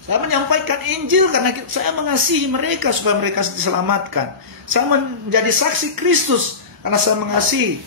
Saya menyampaikan Injil karena saya mengasihi mereka supaya mereka diselamatkan. Saya menjadi saksi Kristus karena saya mengasihi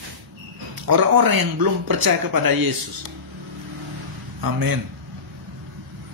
orang-orang yang belum percaya kepada Yesus. Amin.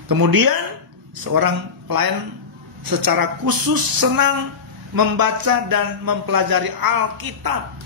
Kemudian seorang pelayan secara khusus senang membaca dan mempelajari Alkitab.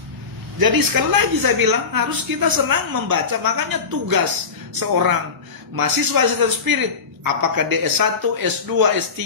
Jadi sekali lagi saya bilang harus kita senang membaca. Makanya tugas seorang mahasiswa Estetes Spirit, apakah dia S1, S2, S3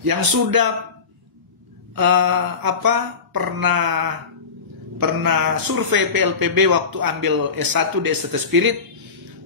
yang sudah pernah survei PLPB waktu ambil S1 di Estetes Spirit,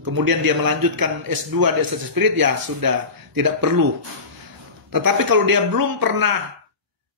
kemudian dia melanjutkan S2 di Estetes Spirit, ya sudah tidak perlu. Tetapi kalau dia belum pernah,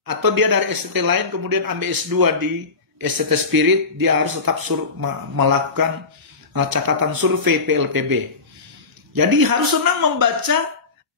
atau dia dari STT lain kemudian ambil S2 di Estetes Spirit, dia harus tetap melakukan catatan survei PLPB. Jadi harus senang membaca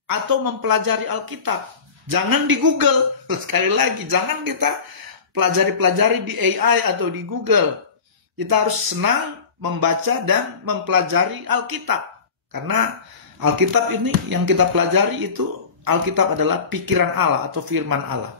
atau mempelajari Alkitab. Jangan di Google. Sekali lagi, jangan kita pelajari di AI atau di Google. Kita harus senang membaca dan mempelajari Alkitab. Karena Alkitab ini yang kita pelajari itu, Alkitab adalah pikiran Allah atau firman Allah.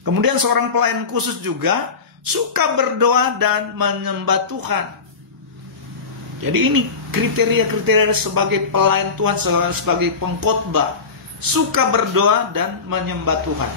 Kemudian seorang pelayan khusus juga suka berdoa dan menyembah Tuhan. Jadi ini kriteria-kriteria sebagai pelayan Tuhan, sebagai pengkhotbah. Suka berdoa dan menyembah Tuhan.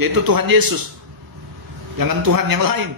Yaitu Tuhan Yesus. Jangan Tuhan yang lain.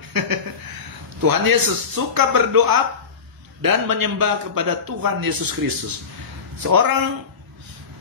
Tuhan Yesus suka berdoa dan menyembah kepada Tuhan Yesus Kristus. Seorang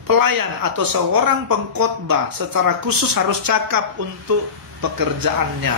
pelayan atau seorang pengkhotbah secara khusus harus cakap untuk pekerjaannya.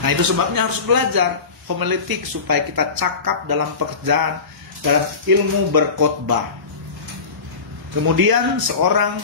Nah, itu sebabnya harus belajar homiletik supaya kita cakap dalam pekerjaan, dalam ilmu berkhotbah. Kemudian seorang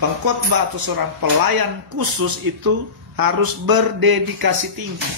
pengkhotbah atau seorang pelayan khusus itu harus berdedikasi tinggi.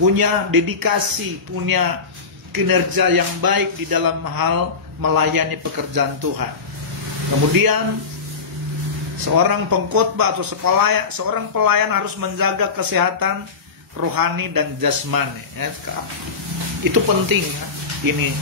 Punya dedikasi, punya kinerja yang baik di dalam hal melayani pekerjaan Tuhan. Kemudian seorang pengkhotbah atau seorang pelayan harus menjaga kesehatan rohani dan jasmani. Itu penting. Ini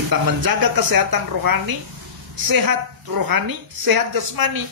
kita menjaga kesehatan rohani, sehat rohani, sehat jasmani.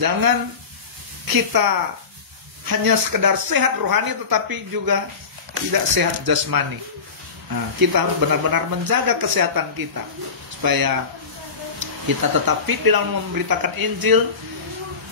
Jangan kita hanya sekedar sehat rohani tetapi juga tidak sehat jasmani. Nah, kita harus benar-benar menjaga kesehatan kita supaya kita tetap fit dalam memberitakan Injil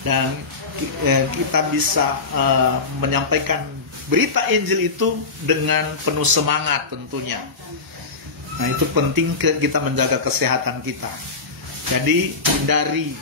dan kita bisa menyampaikan berita Injil itu dengan penuh semangat tentunya. Nah, itu penting kita menjaga kesehatan kita. Jadi hindari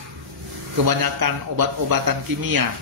kebanyakan obat-obatan kimia.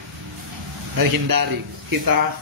Dan hindari, kita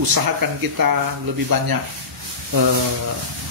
usahakan kita lebih banyak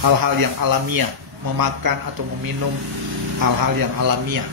hal-hal yang alamiah, memakan atau meminum hal-hal yang alamiah.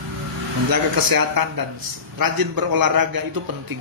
Menjaga kesehatan dan rajin berolahraga itu penting.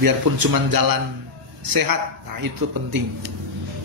Biarpun cuma jalan sehat, nah itu penting.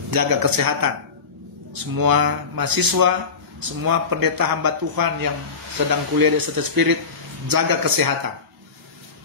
Jaga kesehatan. Semua mahasiswa, semua pendeta hamba Tuhan yang sedang kuliah di Estetes Spirit, jaga kesehatan.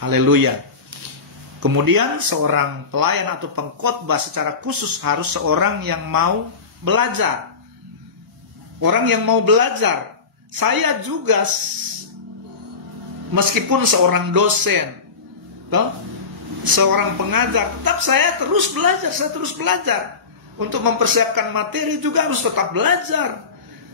Haleluya. Kemudian seorang pelayan atau pengkhotbah secara khusus harus seorang yang mau belajar. Orang yang mau belajar. Saya juga meskipun seorang dosen, seorang pengajar, tetap saya terus belajar. Untuk mempersiapkan materi juga harus tetap belajar.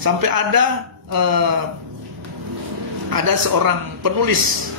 Sampai ada seorang penulis,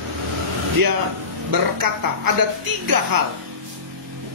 dia berkata, ada 3 hal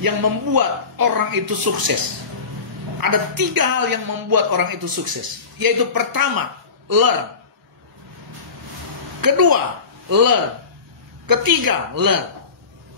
yang membuat orang itu sukses. Ada 3 hal yang membuat orang itu sukses. Yaitu pertama, learn. Kedua, learn. Ketiga, learn.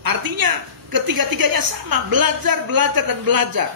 Artinya ketiga-tiganya sama, belajar, belajar, dan belajar.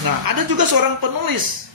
Nah, ada juga seorang penulis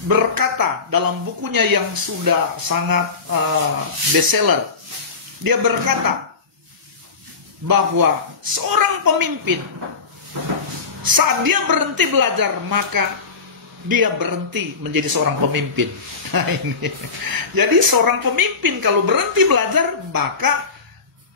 berkata dalam bukunya yang sudah sangat bestseller. Dia berkata bahwa seorang pemimpin, saat dia berhenti belajar, maka dia berhenti menjadi seorang pemimpin. Nah, ini. Jadi seorang pemimpin kalau berhenti belajar, maka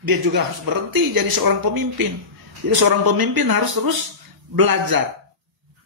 dia juga harus berhenti jadi seorang pemimpin. Jadi seorang pemimpin harus terus belajar,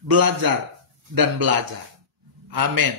belajar, dan belajar. Amin.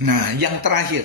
Nah, yang terakhir,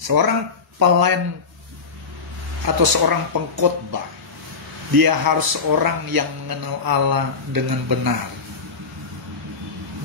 seorang pelayan atau seorang pengkhotbah, dia harus seorang yang mengenal Allah dengan benar.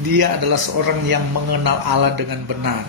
Dia adalah seorang yang mengenal Allah dengan benar.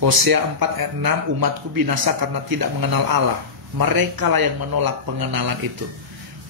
Hosea 4 ayat 6, umatku binasa karena tidak mengenal Allah. Mereka lah yang menolak pengenalan itu.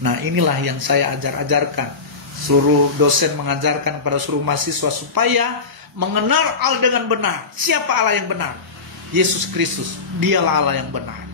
Nah, inilah yang saya ajarkan. Suruh dosen mengajarkan kepada seluruh mahasiswa supaya mengenal Allah dengan benar. Siapa Allah yang benar? Yesus Kristus, dialah Allah yang benar.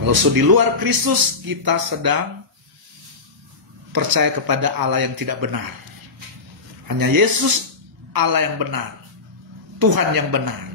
Kalau di luar Kristus, kita sedang percaya kepada Allah yang tidak benar. Hanya Yesus, Allah yang benar, Tuhan yang benar,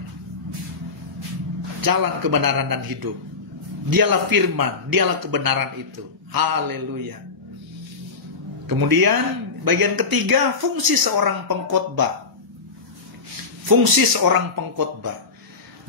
jalan kebenaran dan hidup. Dialah firman, dialah kebenaran itu. Haleluya. Kemudian bagian ketiga, fungsi seorang pengkhotbah. Fungsi seorang pengkhotbah.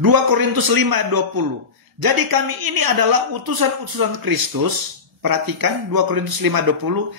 2 Korintus 5 ayat 20. Jadi kami ini adalah utusan-utusan Kristus. Perhatikan 2 Korintus 5 ayat 20.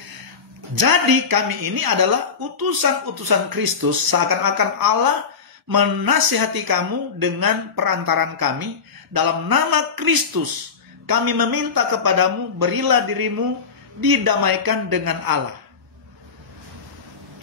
Jadi kami ini adalah utusan-utusan Kristus, seakan-akan Allah menasihati kamu dengan perantaran kami. Dalam nama Kristus kami meminta kepadamu, berilah dirimu didamaikan dengan Allah.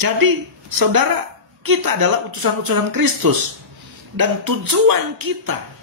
Jadi saudara, kita adalah utusan-utusan Kristus. Dan tujuan kita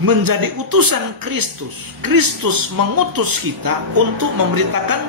menjadi utusan Kristus. Kristus mengutus kita untuk memberitakan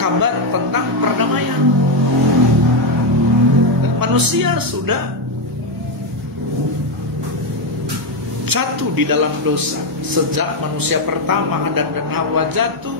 kabar tentang perdamaian. Dan manusia sudah jatuh di dalam dosa. Sejak manusia pertama Adam dan Hawa jatuh,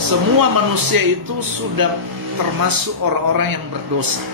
semua manusia itu sudah termasuk orang-orang yang berdosa.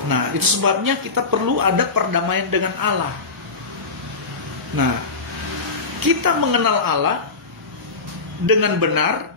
Nah, itu sebabnya kita perlu ada perdamaian dengan Allah. Nah, kita mengenal Allah dengan benar,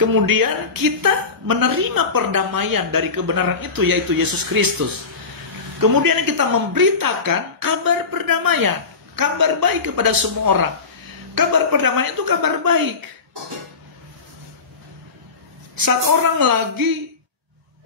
kemudian kita menerima perdamaian dari kebenaran itu, yaitu Yesus Kristus. Kemudian kita memberitakan kabar perdamaian, kabar baik kepada semua orang. Kabar perdamaian itu kabar baik. Saat orang lagi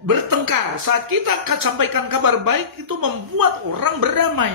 bertengkar, saat kita sampaikan kabar baik, itu membuat orang berdamai.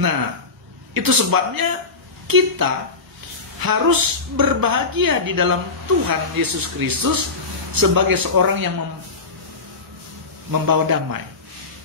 Nah, itu sebabnya kita harus berbahagia di dalam Tuhan Yesus Kristus sebagai seorang yang membawa damai.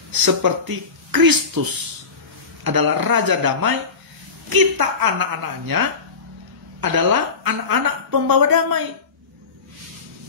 Seperti Kristus adalah Raja Damai, kita anak-anaknya adalah anak-anak pembawa damai.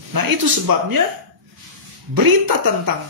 Nah, itu sebabnya berita tentang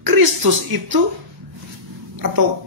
Kristus itu atau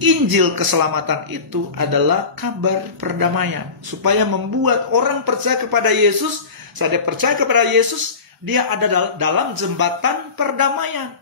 Injil keselamatan itu adalah kabar perdamaian. Supaya membuat orang percaya kepada Yesus. Saat dia percaya kepada Yesus, dia ada dalam jembatan perdamaian.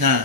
Nah,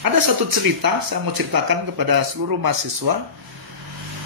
ada satu cerita saya mau ceritakan kepada seluruh mahasiswa.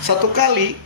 Satu kali,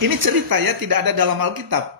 ini cerita ya, tidak ada dalam Alkitab.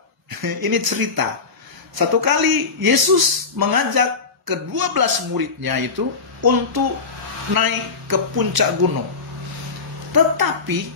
Ini cerita. Satu kali Yesus mengajak ke-12 muridnya itu untuk naik ke puncak gunung. Tetapi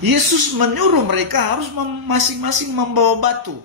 Yesus menyuruh mereka harus masing-masing membawa batu.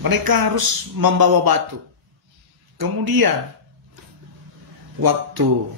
Mereka harus membawa batu. Kemudian waktu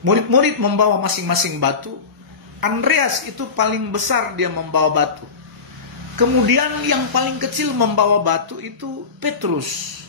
murid-murid membawa masing-masing batu, Andreas itu paling besar, dia membawa batu. Kemudian yang paling kecil membawa batu itu Petrus.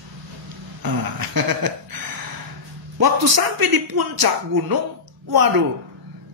Waktu sampai di puncak gunung, waduh,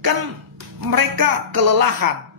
kan mereka kelelahan.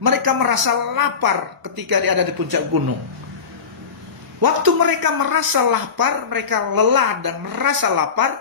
Mereka merasa lapar ketika dia ada di puncak gunung. Waktu mereka merasa lapar, mereka lelah dan merasa lapar,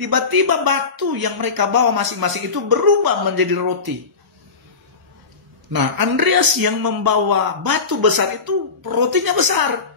tiba-tiba batu yang mereka bawa masing-masing itu berubah menjadi roti. Nah, Andreas yang membawa batu besar itu rotinya besar.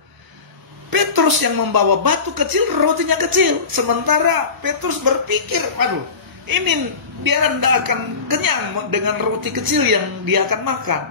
Petrus yang membawa batu kecil, rotinya kecil. Sementara Petrus berpikir, waduh, ini dia tidak akan kenyang dengan roti kecil yang dia akan makan.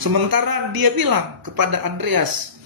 Sementara dia bilang kepada Andreas,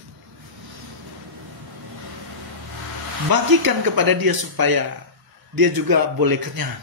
bagikan kepada dia supaya dia juga boleh kenyang.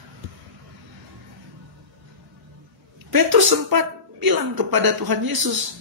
Petrus sempat bilang kepada Tuhan Yesus,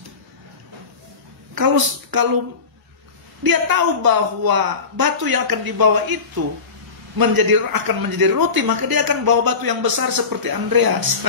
kalau dia tahu bahwa batu yang akan dibawa itu akan menjadi roti, maka dia akan bawa batu yang besar seperti Andreas.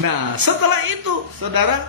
Nah, setelah itu, saudara,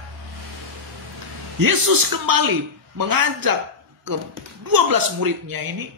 Yesus kembali mengajak ke 12 muridnya ini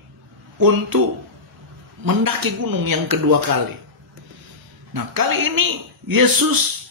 untuk mendaki gunung yang kedua kali. Nah, kali ini Yesus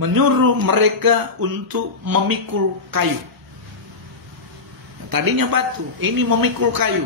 menyuruh mereka untuk memikul kayu. Tadinya batu, ini memikul kayu.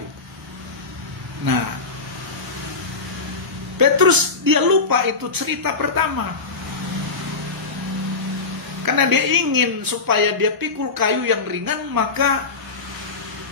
Nah, Petrus dia lupa itu cerita pertama. Karena dia ingin supaya dia pikul kayu yang ringan, maka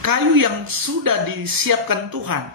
kayu yang sudah disiapkan Tuhan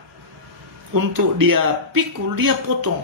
untuk dia pikul, dia potong.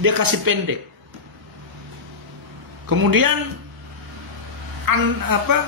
Dia kasih pendek. Kemudian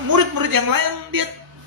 murid-murid yang lain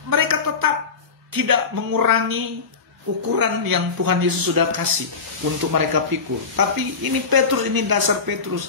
mereka tetap tidak mengurangi ukuran yang Tuhan Yesus sudah kasih untuk mereka pikul. Tapi ini Petrus, ini dasar Petrus.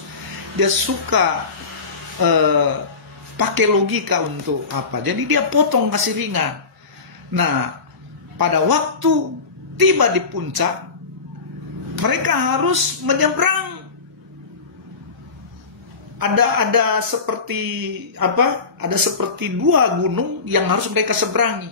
Dia suka pakai logika untuk apa. Jadi dia potong kasih ringan. Nah, pada waktu tiba di puncak, mereka harus menyeberang. Ada seperti dua gunung yang harus mereka seberangi.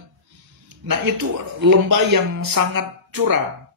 Nah, itu lembah yang sangat curam.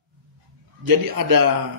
Jadi ada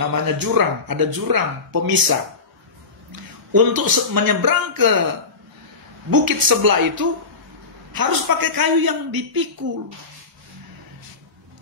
namanya jurang, ada jurang pemisah. Untuk menyeberang ke bukit sebelah itu harus pakai kayu yang dipikul.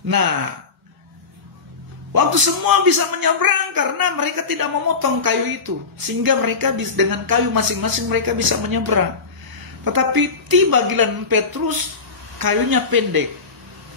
Nah, waktu semua bisa menyeberang karena mereka tidak memotong kayu itu, sehingga mereka dengan kayu masing-masing mereka bisa menyeberang. Tetapi tiba giliran Petrus, kayunya pendek,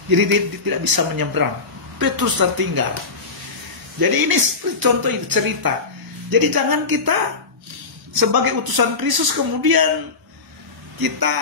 jadi dia tidak bisa menyeberang. Petrus tertinggal. Jadi ini contoh cerita. Jadi jangan kita sebagai utusan Kristus kemudian kita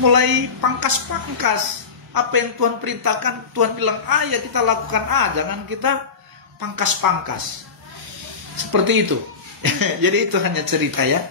mulai pangkas-pangkas. Apa yang Tuhan perintahkan, Tuhan bilang A, ya kita lakukan A. Jangan kita pangkas-pangkas. Seperti itu. Jadi itu hanya cerita ya.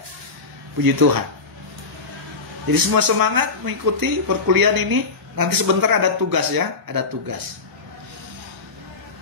Puji Tuhan. Jadi semua semangat mengikuti perkuliahan ini. Nanti sebentar ada tugas ya. Ada tugas.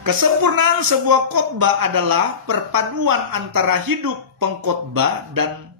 Kesempurnaan sebuah khotbah adalah perpaduan antara hidup pengkhotbah dan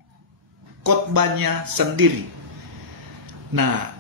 khotbahnya sendiri. Nah,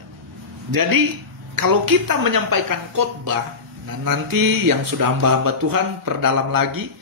jadi kalau kita menyampaikan khotbah, nah nanti yang sudah hamba-hamba Tuhan perdalam lagi,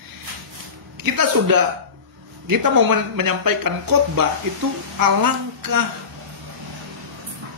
kita mau menyampaikan khotbah itu alangkah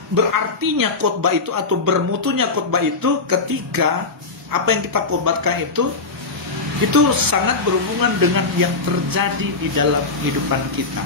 berartinya khotbah itu atau bermutunya khotbah itu ketika apa yang kita khotbahkan itu sangat berhubungan dengan yang terjadi di dalam kehidupan kita.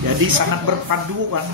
Jadi sangat berpaduan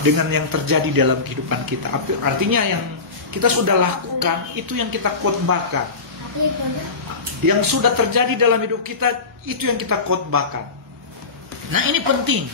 dengan yang terjadi dalam kehidupan kita. Artinya yang kita sudah lakukan, itu yang kita khotbahkan. Yang sudah terjadi dalam hidup kita, itu yang kita khotbahkan. Nah, ini penting.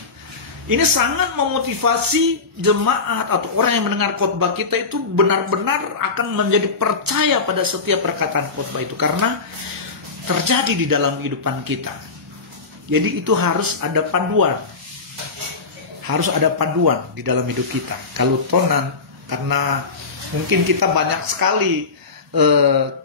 Ini sangat memotivasi jemaat atau orang yang mendengar khotbah kita itu benar-benar akan menjadi percaya pada setiap perkataan khotbah itu. Karena terjadi di dalam kehidupan kita. Jadi itu harus ada paduan. Harus ada paduan di dalam hidup kita. Kalau tonan, karena mungkin kita banyak sekali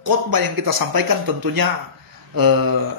khotbah yang kita sampaikan, tentunya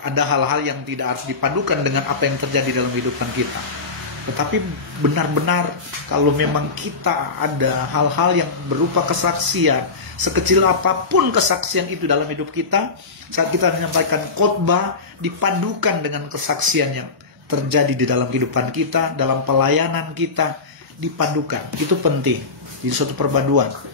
ada hal-hal yang tidak harus dipadukan dengan apa yang terjadi dalam kehidupan kita. Tetapi benar-benar kalau memang kita ada hal-hal yang berupa kesaksian, Sekecil apapun kesaksian itu dalam hidup kita, saat kita menyampaikan khotbah, dipadukan dengan kesaksian yang terjadi di dalam kehidupan kita, dalam pelayanan kita, dipadukan. Itu penting. Jadi suatu perpaduan.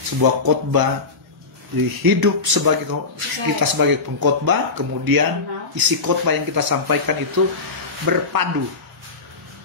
Sebuah khotbah hidup sebagai kita sebagai pengkhotbah, kemudian isi khotbah yang kita sampaikan itu berpadu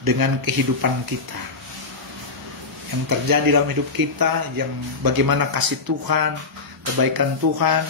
dengan kehidupan kita, yang terjadi dalam hidup kita, yang bagaimana kasih Tuhan, kebaikan Tuhan,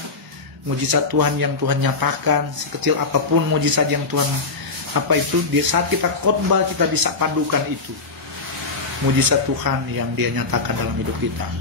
mujizat Tuhan yang Tuhan nyatakan, sekecil apapun mujizat yang Tuhan di saat kita khotbah kita bisa padukan itu mujizat Tuhan yang Dia nyatakan dalam hidup kita.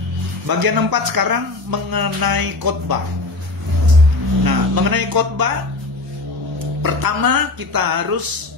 Bagian 4 sekarang mengenai khotbah. Nah, mengenai khotbah, pertama kita harus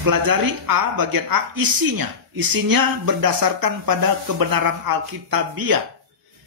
pelajari bagian A, isinya. Isinya berdasarkan pada kebenaran Alkitabiah.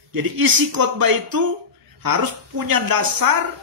Jadi isi khotbah itu harus punya dasar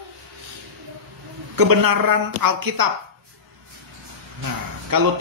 kebenaran Alkitab. Nah, kalau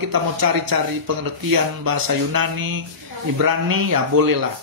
kita mau cari-cari pengertian bahasa Yunani, Ibrani, ya bolehlah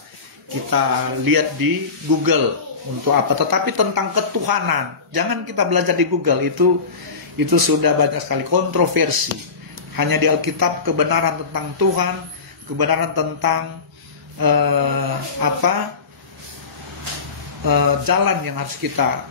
kita lihat di Google untuk apa. Tetapi tentang ketuhanan, jangan kita belajar di Google, itu sudah banyak sekali kontroversi. Hanya di Alkitab kebenaran tentang Tuhan, kebenaran tentang jalan yang harus kita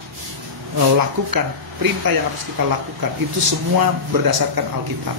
lakukan, perintah yang harus kita lakukan, itu semua berdasarkan Alkitab.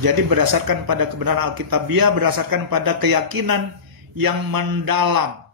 Jadi berdasarkan pada kebenaran Alkitabiah, berdasarkan pada keyakinan yang mendalam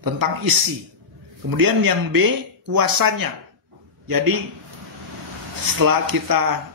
tentang isi. Kemudian yang B, kuasanya. Jadi setelah kita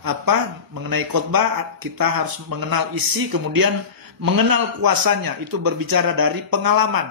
mengenai khotbah, kita harus mengenal isi, kemudian mengenal kuasanya. Itu berbicara dari pengalaman,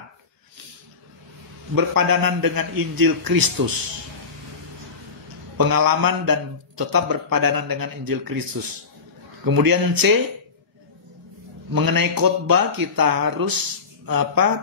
berpadanan dengan Injil Kristus. Pengalaman dan tetap berpadanan dengan Injil Kristus. Kemudian C, mengenai khotbah kita harus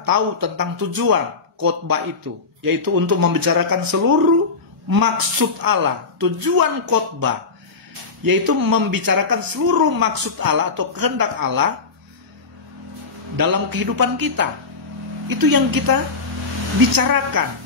tahu tentang tujuan khotbah itu, yaitu untuk membicarakan seluruh maksud Allah. Tujuan khotbah yaitu membicarakan seluruh maksud Allah atau kehendak Allah dalam kehidupan kita. Itu yang kita bicarakan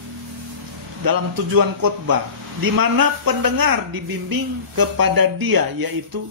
dalam tujuan khotbah, di mana pendengar dibimbing kepada Dia, yaitu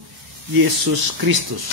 Yesus Kristus.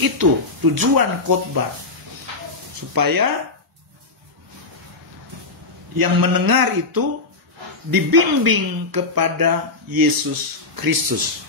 Itu tujuan khotbah, supaya yang mendengar itu dibimbing kepada Yesus Kristus.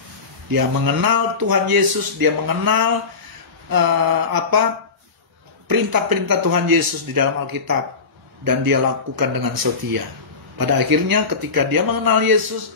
Dia mengenal Tuhan Yesus, dia mengenal perintah-perintah Tuhan Yesus di dalam Alkitab, dan dia lakukan dengan setia. Pada akhirnya ketika dia mengenal Yesus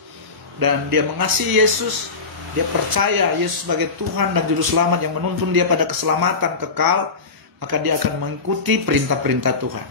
dan dia mengasihi Yesus, dia percaya Yesus sebagai Tuhan dan Juru Selamat yang menuntun dia pada keselamatan kekal, maka dia akan mengikuti perintah-perintah Tuhan.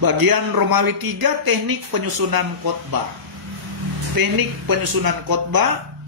Bagian Romawi 3, teknik penyusunan khotbah. Teknik penyusunan khotbah.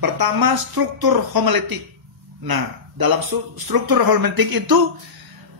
Pertama, struktur homiletik. Nah, dalam struktur homiletik itu,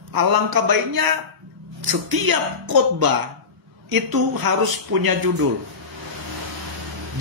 alangkah baiknya setiap khotbah itu harus punya judul.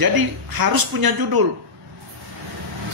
Jadi harus punya judul.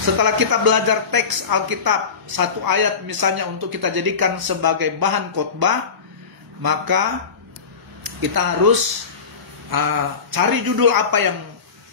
Setelah kita belajar teks Alkitab, satu ayat misalnya untuk kita jadikan sebagai bahan khotbah, maka kita harus cari judul apa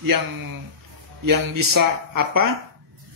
yang bisa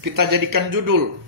kita jadikan judul.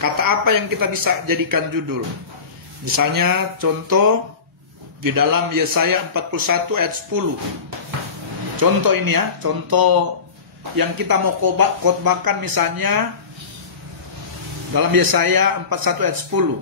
Kata apa yang kita bisa jadikan judul. Misalnya contoh di dalam Yesaya 41 ayat 10. Contoh ini ya, contoh yang kita mau khotbahkan misalnya dalam Yesaya 41 ayat 10.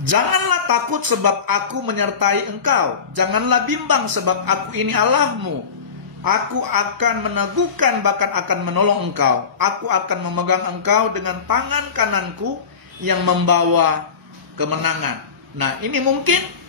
Janganlah takut sebab aku menyertai engkau. Janganlah bimbang sebab aku ini Allahmu. Aku akan meneguhkan, bahkan akan menolong engkau. Aku akan memegang engkau dengan tangan kananku yang membawa kemenangan. Nah, ini mungkin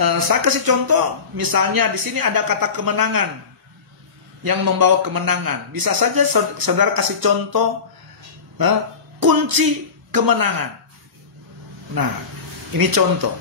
saya kasih contoh, misalnya di sini ada kata kemenangan, yang membawa kemenangan. Bisa saja saudara kasih contoh kunci kemenangan. Nah, ini contoh.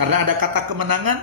Karena ada kata kemenangan,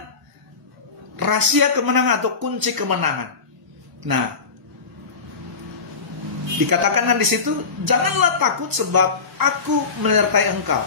rahasia kemenangan atau kunci kemenangan. Nah, Dikatakan di situ, janganlah takut sebab aku menyertai engkau.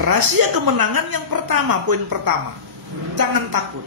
Rahasia kemenangan yang pertama, poin pertama, jangan takut.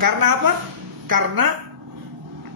Karena apa? Karena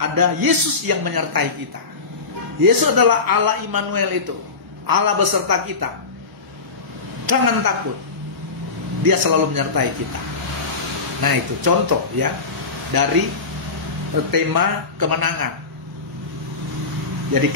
ada Yesus yang menyertai kita. Yesus adalah Allah Immanuel itu, Allah beserta kita. Jangan takut, Dia selalu menyertai kita. Nah itu contoh ya dari tema kemenangan. Jadi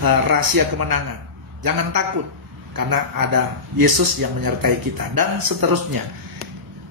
rahasia kemenangan, jangan takut karena ada Yesus yang menyertai kita. Dan seterusnya,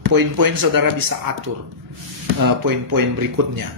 poin-poin saudara bisa atur poin-poin berikutnya.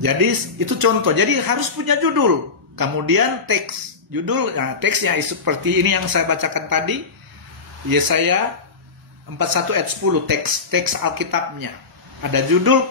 Jadi itu contoh. Jadi harus punya judul, kemudian teks. Judul, nah teksnya seperti ini yang saya bacakan tadi, Yesaya 41 ayat 10, teks Alkitabnya. Ada judul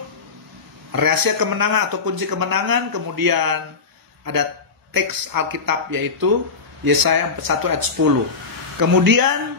rahasia kemenangan atau kunci kemenangan, kemudian ada teks Alkitab yaitu Yesaya 41 ayat 10. Kemudian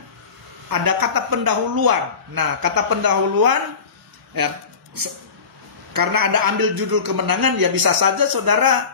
ada kata pendahuluan. Nah, kata pendahuluan ya, karena ada ambil judul kemenangan, ya bisa saja saudara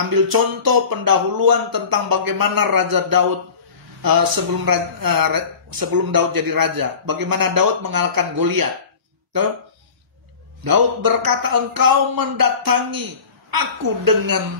ambil contoh pendahuluan tentang bagaimana Raja Daud sebelum Daud jadi raja, bagaimana Daud mengalahkan Goliat. Daud berkata, engkau mendatangi aku dengan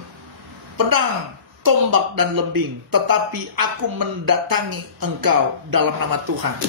pedang, tombak dan lembing, tetapi aku mendatangi engkau dalam nama Tuhan.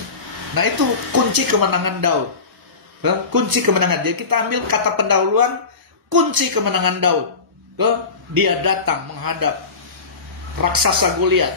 Nah itu kunci kemenangan Daud. Kunci kemenangan. Jadi kita ambil kata pendahuluan, kunci kemenangan Daud. Dia datang menghadap raksasa Goliat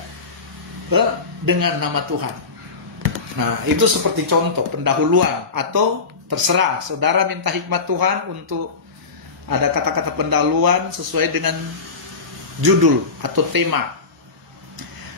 dengan nama Tuhan. Nah itu seperti contoh pendahuluan. Atau terserah saudara minta hikmat Tuhan untuk ada kata-kata pendahuluan sesuai dengan judul atau tema.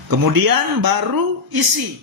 Kemudian baru isi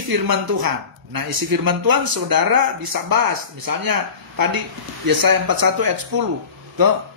firman Tuhan. Nah isi firman Tuhan saudara bisa bahas. Misalnya tadi Yesaya 41 ayat 10.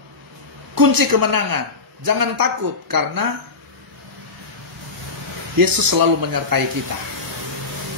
Kunci kemenangan. Jangan takut karena Yesus selalu menyertai kita.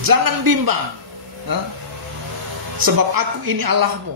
Jangan bimbang. Sebab aku ini Allahmu.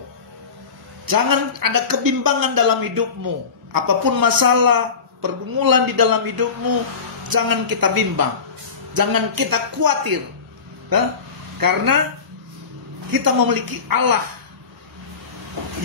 Jangan ada kebimbangan dalam hidupmu. Apapun masalah, pergumulan di dalam hidupmu, jangan kita bimbang. Jangan kita khawatir. Karena kita memiliki Allah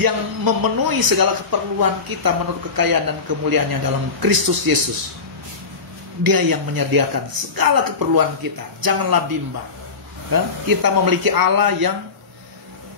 yang memenuhi segala keperluan kita menurut kekayaan dan kemuliaannya dalam Kristus Yesus. Dia yang menyediakan segala keperluan kita. Janganlah bimbang. Kita memiliki Allah yang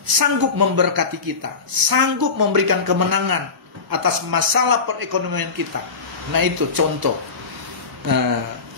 sanggup memberkati kita, sanggup memberikan kemenangan atas masalah perekonomian kita. Nah itu contoh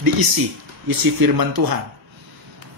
diisi firman Tuhan.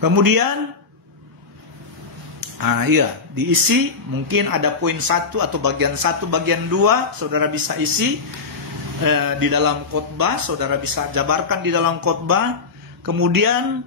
Kemudian diisi mungkin ada poin 1 atau bagian 1, bagian 2 saudara bisa isi di dalam khotbah, saudara bisa jabarkan di dalam khotbah. Kemudian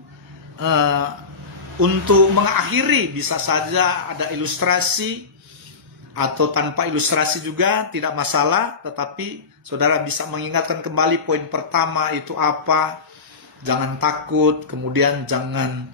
untuk mengakhiri bisa saja ada ilustrasi atau tanpa ilustrasi juga tidak masalah, tetapi saudara bisa mengingatkan kembali poin pertama itu apa, jangan takut, kemudian jangan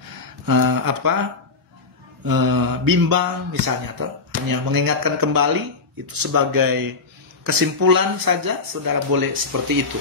bimbang misalnya, atau hanya mengingatkan kembali itu sebagai kesimpulan saja, saudara boleh seperti itu.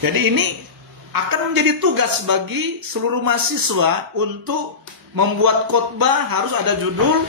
Jadi ini akan menjadi tugas bagi seluruh mahasiswa untuk membuat khotbah, harus ada judul,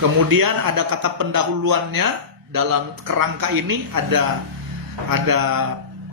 kemudian ada kata pendahuluannya. Dalam kerangka ini ada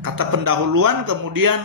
kata pendahuluan, kemudian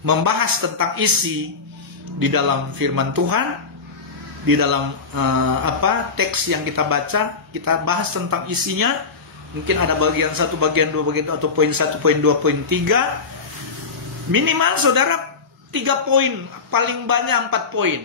membahas tentang isi di dalam firman Tuhan, di dalam teks yang kita baca, kita bahas tentang isinya. Mungkin ada bagian 1, bagian 2, bagian 2, atau poin 1, poin 2, poin 3. Minimal saudara 3 poin, paling banyak 4 poin.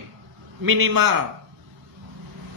Minimal.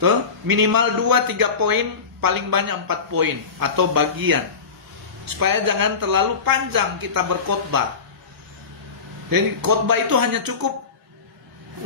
Tuh, minimal 2-3 poin, paling banyak 4 poin atau bagian. Supaya jangan terlalu panjang kita berkhotbah. Jadi khotbah itu hanya cukup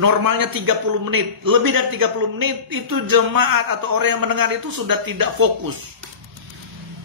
normalnya 30 menit. Lebih dari 30 menit itu jemaat atau orang yang mendengar itu sudah tidak fokus.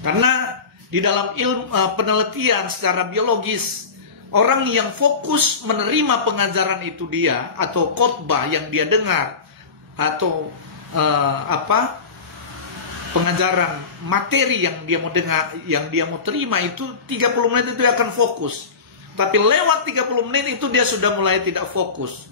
Karena di dalam ilmu penelitian secara biologis, orang yang fokus menerima pengajaran itu dia, atau khotbah yang dia dengar, atau pengajaran materi yang dia mau dengar, yang dia mau terima itu 30 menit itu dia akan fokus. Tapi lewat 30 menit itu dia sudah mulai tidak fokus.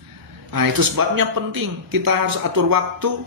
Nah, itu sebabnya penting kita harus atur waktu.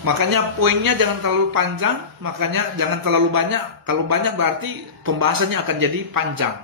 Makanya poinnya jangan terlalu panjang, makanya jangan terlalu banyak. Kalau banyak berarti pembahasannya akan jadi panjang.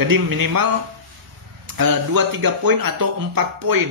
Jadi minimal 2-3 poin atau 4 poin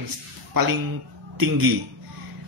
paling tinggi.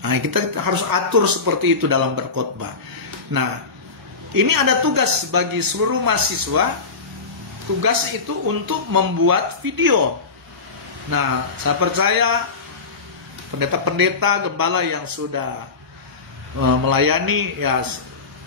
Nah, kita harus atur seperti itu dalam berkhotbah. Nah, ini ada tugas bagi seluruh mahasiswa. Tugas itu untuk membuat video. Nah, saya percaya pendeta-pendeta, gembala yang sudah melayani ya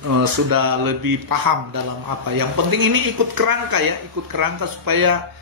sudah lebih paham dalam apa. Yang penting ini ikut kerangka ya, ikut kerangka supaya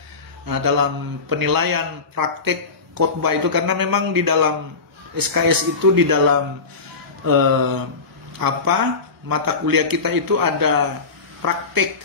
dalam penilaian praktek khotbah itu, karena memang di dalam SKS itu di dalam mata kuliah kita itu ada praktek,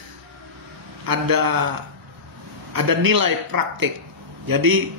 ada nilai praktek. Jadi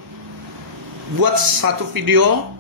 buat satu video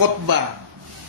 khotbah,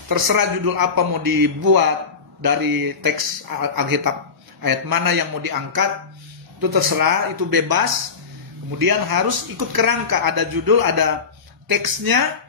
terserah judul apa mau dibuat, dari teks Alkitab ayat mana yang mau diangkat, itu terserah, itu bebas. Kemudian harus ikut kerangka, ada judul, ada teksnya,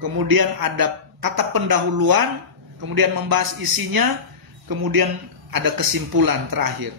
kemudian ada kata pendahuluan, kemudian membahas isinya, kemudian ada kesimpulan terakhir.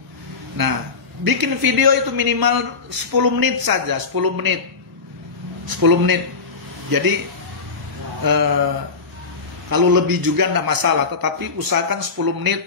Nah, bikin video itu minimal 10 menit saja, 10 menit. Jadi kalau lebih juga tidak masalah, tetapi usahakan 10 menit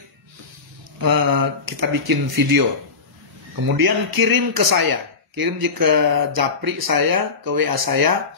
kita bikin video. Kemudian kirim ke saya, kirim ke japri saya, ke WA saya,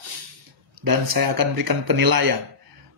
dan saya akan berikan penilaian.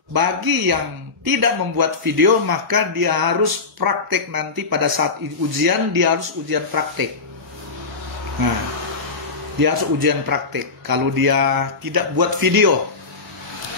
Bagi yang tidak membuat video, maka dia harus praktek nanti pada saat ujian, dia harus ujian praktek. Nah, dia harus ujian praktek. Kalau dia tidak buat video,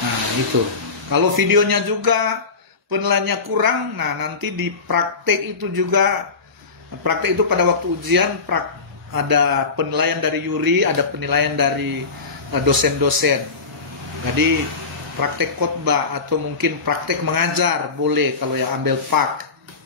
nah itu. Kalau videonya juga penilaiannya kurang, nah nanti di praktek itu juga, praktek itu pada waktu ujian ada penilaian dari juri, ada penilaian dari dosen-dosen. Jadi praktek khotbah atau mungkin praktek mengajar boleh kalau yang ambil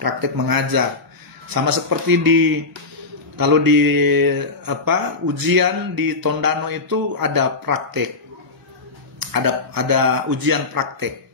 praktek mengajar. Sama seperti kalau di ujian di Tondano itu ada praktek. Ada ujian praktek.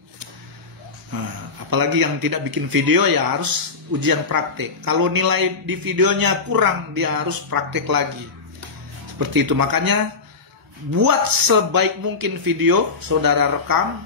Nah, apalagi yang tidak bikin video ya harus ujian praktek. Kalau nilai di videonya kurang, dia harus praktek lagi. Seperti itu. Makanya buat sebaik mungkin video, saudara rekam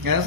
ya,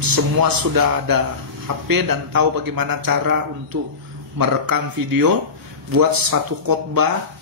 semua sudah ada HP dan tahu bagaimana cara untuk merekam video. Buat satu khotbah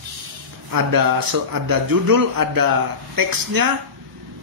ada judul, ada teksnya,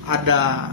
ada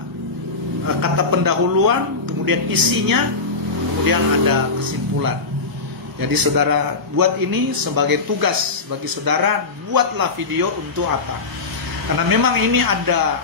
kata pendahuluan, kemudian isinya, kemudian ada kesimpulan. Jadi saudara buat ini sebagai tugas bagi saudara, buatlah video untuk apa? Karena memang ini ada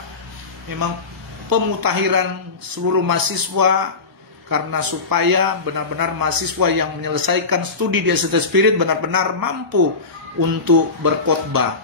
pemutahiran seluruh mahasiswa, karena supaya benar-benar mahasiswa yang menyelesaikan studi di ST Spirit benar-benar mampu untuk berkhotbah,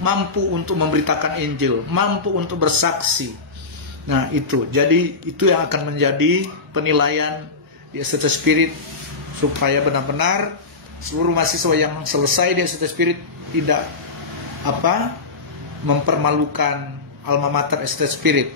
mampu untuk memberitakan Injil, mampu untuk bersaksi. Nah itu, jadi itu yang akan menjadi penilaian di ST Spirit, supaya benar-benar seluruh mahasiswa yang selesai di ST Spirit tidak mempermalukan alma mater ST Spirit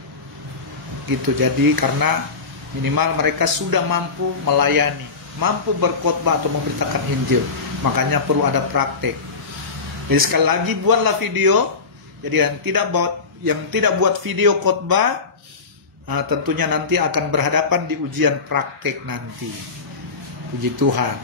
gitu. Jadi karena minimal mereka sudah mampu melayani, mampu berkhotbah atau memberitakan Injil, makanya perlu ada praktek. Jadi sekali lagi buatlah video. Jadi yang tidak buat video khotbah tentunya nanti akan berhadapan di ujian praktek nanti. Puji Tuhan.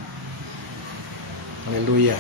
Haleluya.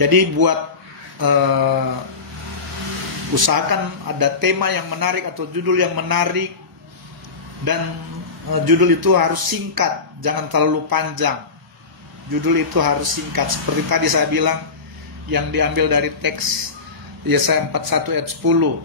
Jadi buat usahakan ada tema yang menarik atau judul yang menarik, dan judul itu harus singkat, jangan terlalu panjang. Judul itu harus singkat. Seperti tadi saya bilang, yang diambil dari teks Yesaya 41 ayat 10,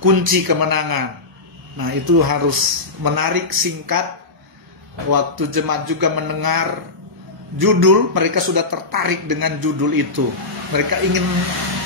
kunci kemenangan. Nah itu harus menarik, singkat. Waktu jemaat juga mendengar judul, mereka sudah tertarik dengan judul itu. Mereka ingin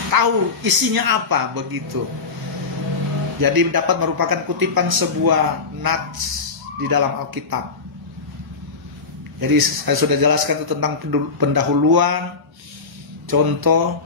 tahu isinya apa begitu. Jadi dapat merupakan kutipan sebuah nats di dalam Alkitab. Jadi saya sudah jelaskan itu tentang pendahuluan, contoh.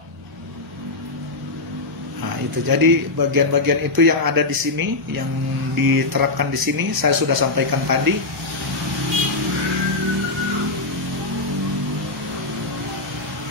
Nah, itu jadi bagian-bagian itu yang ada di sini, yang diterapkan di sini saya sudah sampaikan tadi.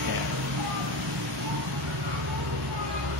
Ya.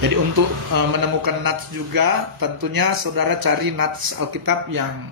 Jadi untuk menemukan nats juga, tentunya saudara cari nats Alkitab yang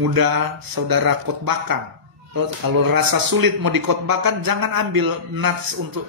mudah saudara khotbahkan. Kalau rasa sulit mau dikhotbahkan, jangan ambil nats untuk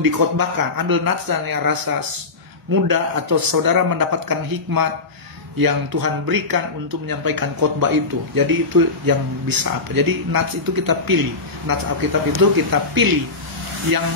dikhotbahkan. Ambil nats yang rasa mudah atau saudara mendapatkan hikmat yang Tuhan berikan untuk menyampaikan khotbah itu. Jadi itu yang bisa apa. Jadi nats itu kita pilih. Nats Alkitab itu kita pilih yang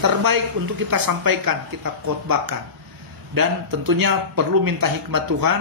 terbaik untuk kita sampaikan, kita khotbahkan. Dan tentunya perlu minta hikmat Tuhan,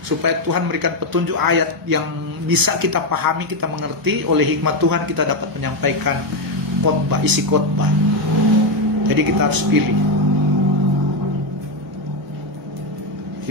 supaya Tuhan memberikan petunjuk ayat yang bisa kita pahami, kita mengerti. Oleh hikmat Tuhan kita dapat menyampaikan khotbah, isi khotbah. Jadi kita harus pilih.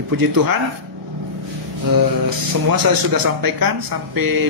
Puji Tuhan, semua saya sudah sampaikan sampai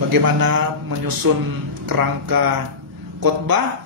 bagaimana menyusun kerangka khotbah.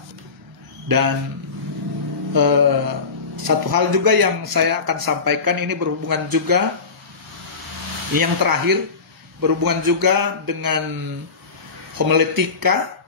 Dan satu hal juga yang saya akan sampaikan ini berhubungan juga, yang terakhir berhubungan juga dengan homiletika.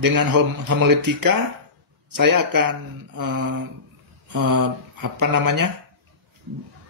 Dengan homiletika saya akan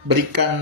berikan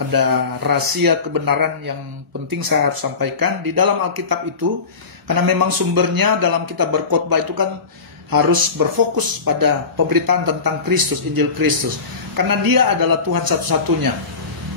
ada rahasia kebenaran yang penting saya harus sampaikan di dalam Alkitab itu, karena memang sumbernya dalam kita berkhotbah itu kan harus berfokus pada pemberitaan tentang Kristus, Injil Kristus, karena Dia adalah Tuhan satu-satunya.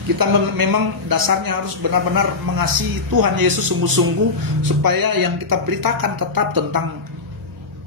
Kita memang dasarnya harus benar-benar mengasihi Tuhan Yesus sungguh-sungguh, supaya yang kita beritakan tetap tentang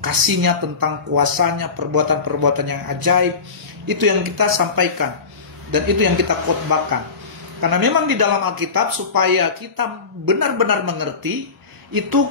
kasih-Nya, tentang kuasa-Nya, perbuatan-perbuatan yang ajaib. Itu yang kita sampaikan, dan itu yang kita khotbahkan. Karena memang di dalam Alkitab, supaya kita benar-benar mengerti itu,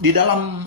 di dalam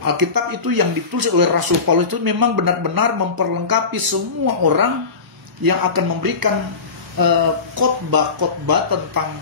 Alkitab itu yang ditulis oleh Rasul Paulus itu memang benar-benar memperlengkapi semua orang yang akan memberikan khotbah tentang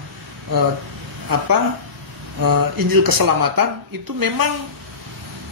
Injil keselamatan. Itu memang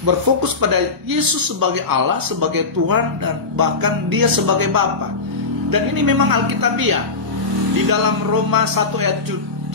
berfokus pada Yesus sebagai Allah, sebagai Tuhan, dan bahkan Dia sebagai Bapa. Dan ini memang Alkitabiah. Di dalam Roma 1 ayat 7,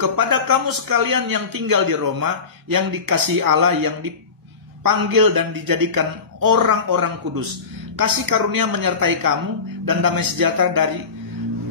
kepada kamu sekalian yang tinggal di Roma, yang dikasihi Allah, yang dipanggil dan dijadikan orang-orang kudus, kasih karunia menyertai kamu dan damai sejahtera dari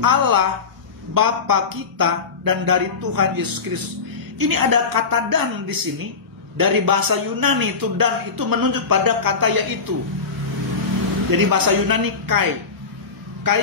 Allah Bapa kita dan dari Tuhan Yesus Kristus. Ini ada kata dan di sini, dari bahasa Yunani itu dan itu menunjuk pada kata yaitu. Jadi bahasa Yunani kai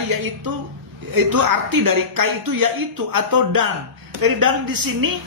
yaitu, itu arti dari kai itu yaitu atau dan. Jadi dan di sini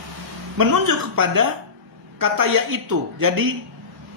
menunjuk kepada kata yaitu. Jadi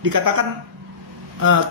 dikatakan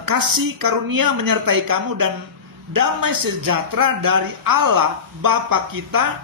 kasih karunia menyertai kamu dan damai sejahtera dari Allah Bapa kita,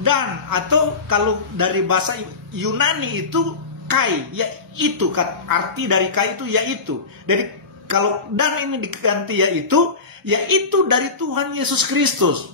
dan atau kalau dari bahasa Yunani itu kai, yaitu, arti dari kai itu yaitu. Jadi kalau dan ini diganti yaitu dari Tuhan Yesus Kristus.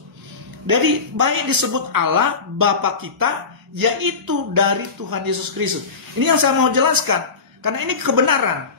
Jadi baik disebut Allah Bapa kita, yaitu dari Tuhan Yesus Kristus. Ini yang saya mau jelaskan, karena ini kebenaran.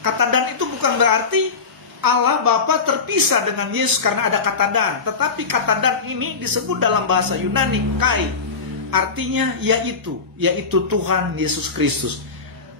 Kata dan itu bukan berarti Allah Bapa terpisah dengan Yesus karena ada kata dan. Tetapi kata dan ini disebut dalam bahasa Yunani kai. Artinya yaitu Tuhan Yesus Kristus.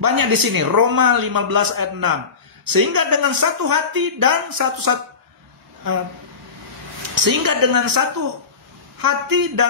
Banyak di sini, Roma 15 ayat 6. Sehingga dengan satu hati dan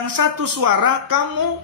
satu suara kamu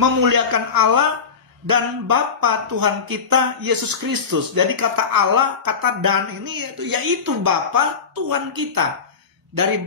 memuliakan Allah dan Bapa Tuhan kita Yesus Kristus. Jadi kata Allah, kata dan ini yaitu Bapa Tuhan kita. Dari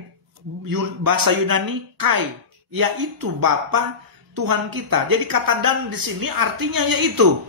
bahasa Yunani kai, yaitu Bapa Tuhan kita. Jadi kata dan di sini artinya yaitu.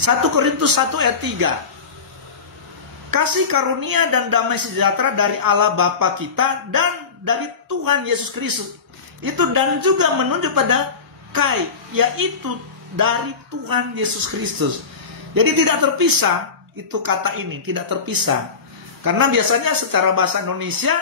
1 Korintus 1 ayat 3. Kasih karunia dan damai sejahtera dari Allah Bapa kita dan dari Tuhan Yesus Kristus. Itu dan juga menunjuk pada kai, yaitu dari Tuhan Yesus Kristus. Jadi tidak terpisah, itu kata ini tidak terpisah. Karena biasanya secara bahasa Indonesia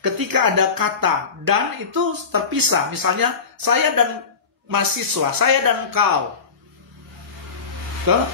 ketika ada kata dan itu terpisah. Misalnya saya dan mahasiswa, saya dan kau.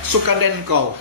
Suka dan kau.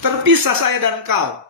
Terpisah saya dan kau.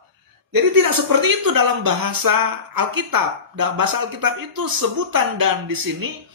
Jadi tidak seperti itu dalam bahasa Alkitab. Dalam bahasa Alkitab itu sebutan dan di sini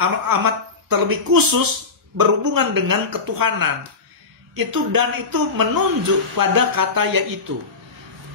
amat terlebih khusus berhubungan dengan ketuhanan. Itu dan itu menunjuk pada kata yaitu.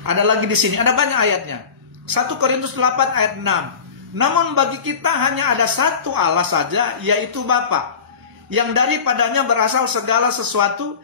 Ada lagi di sini, ada banyak ayatnya. 1 Korintus 8 ayat 6. Namun bagi kita hanya ada satu Allah saja, yaitu Bapa, yang daripadanya berasal segala sesuatu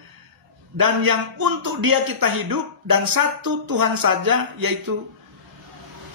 dan yang untuk Dia kita hidup, dan satu Tuhan saja, yaitu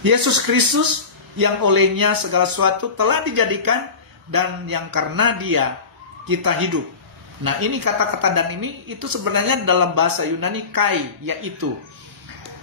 Yesus Kristus, yang olehnya segala sesuatu telah dijadikan dan yang karena Dia kita hidup. Nah, ini kata-kata dan ini itu sebenarnya dalam bahasa Yunani kai, yaitu.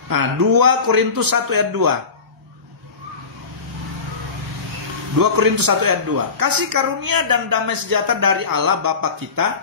Nah, 2 Korintus 1 ayat 2. 2 Korintus 1 ayat 2. Kasih karunia dan damai sejahtera dari Allah Bapa kita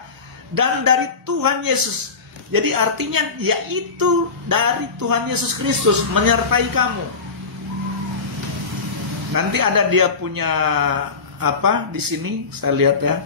dan dari Tuhan Yesus. Jadi artinya yaitu dari Tuhan Yesus Kristus menyertai kamu. Nanti ada dia punya apa di sini, saya lihat ya.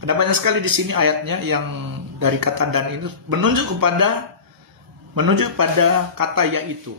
Ada banyak sekali di sini ayatnya yang dari kata dan itu menunjuk pada kata yaitu.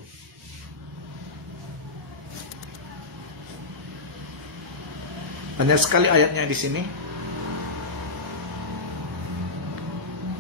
Banyak sekali ayatnya di sini.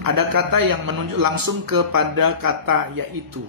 Ada kata yang menunjuk langsung kepada kata yaitu.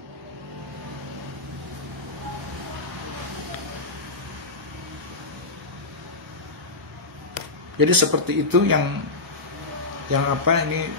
Jadi seperti itu yang apa ini,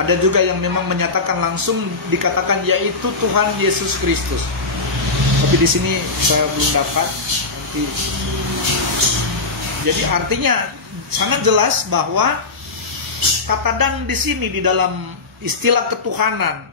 ada juga yang memang menyatakan langsung dikatakan yaitu Tuhan Yesus Kristus. Tapi di sini saya belum dapat nanti. Jadi artinya sangat jelas bahwa kata dan di sini di dalam istilah ketuhanan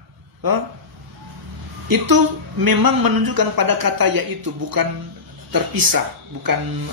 itu memang menunjukkan pada kata yaitu, bukan terpisah, bukan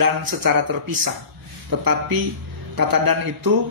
dan secara terpisah, tetapi kata dan itu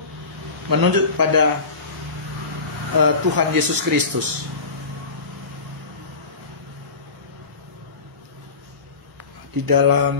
menunjuk pada Tuhan Yesus Kristus. Di dalam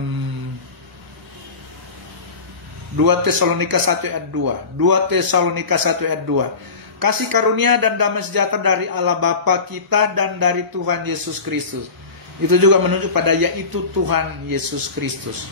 2 Tesalonika 1 ayat 2. 2 Tesalonika 1 ayat 2. Kasih karunia dan damai sejahtera dari Allah Bapa kita dan dari Tuhan Yesus Kristus. Itu juga menunjuk pada yaitu Tuhan Yesus Kristus.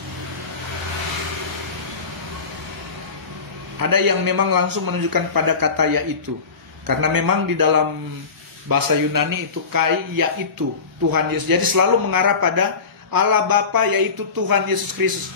Ada yang memang langsung menunjukkan pada kata yaitu. Karena memang di dalam bahasa Yunani itu kai, yaitu Tuhan Yesus. Jadi selalu mengarah pada Allah Bapa, yaitu Tuhan Yesus Kristus.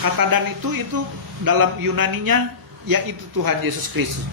Kata dan itu dalam Yunaninya yaitu Tuhan Yesus Kristus.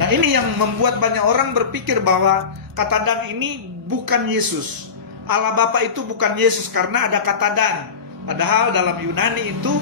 Nah, ini yang membuat banyak orang berpikir bahwa kata dan ini bukan Yesus. Allah Bapa itu bukan Yesus karena ada kata dan. Padahal dalam Yunani itu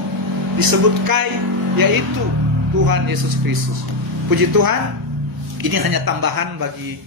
disebut kai, yaitu Tuhan Yesus Kristus. Puji Tuhan, ini hanya tambahan bagi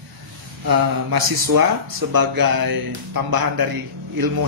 mahasiswa sebagai tambahan dari ilmu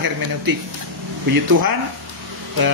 hermeneutik. Puji Tuhan,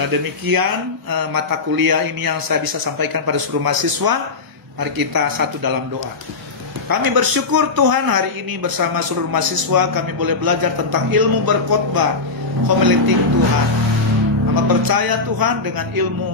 demikian mata kuliah ini yang saya bisa sampaikan pada seluruh mahasiswa. Mari kita satu dalam doa. Kami bersyukur Tuhan, hari ini bersama seluruh mahasiswa kami boleh belajar tentang ilmu berkhotbah, homiletik Tuhan. Kami percaya Tuhan dengan ilmu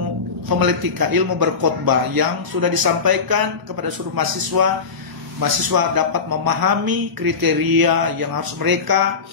homiletika, ilmu berkhotbah yang sudah disampaikan kepada seluruh mahasiswa. Mahasiswa dapat memahami kriteria yang harus mereka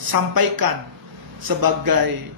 sampaikan sebagai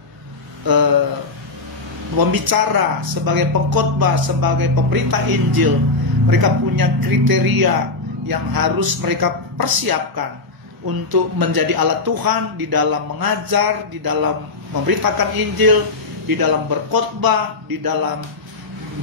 pembicara, sebagai pengkhotbah, sebagai pemberita Injil. Mereka punya kriteria yang harus mereka persiapkan untuk menjadi alat Tuhan di dalam mengajar, di dalam memberitakan Injil, di dalam berkhotbah, di dalam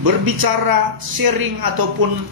berbicara, sharing ataupun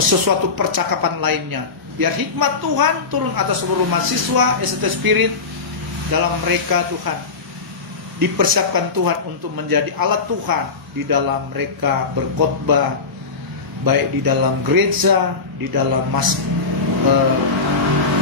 sesuatu percakapan lainnya. Biar hikmat Tuhan turun atas seluruh mahasiswa ST Spirit dalam mereka Tuhan. Dipersiapkan Tuhan untuk menjadi alat Tuhan di dalam mereka berkhotbah, baik di dalam gereja, di dalam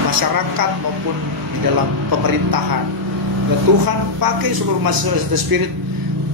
masyarakat maupun di dalam pemerintahan. Ya Tuhan, pakai seluruh mahasiswa Spirit,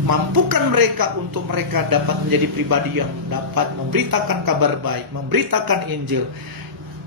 mampukan mereka untuk mereka dapat menjadi pribadi yang dapat memberitakan kabar baik, memberitakan Injil,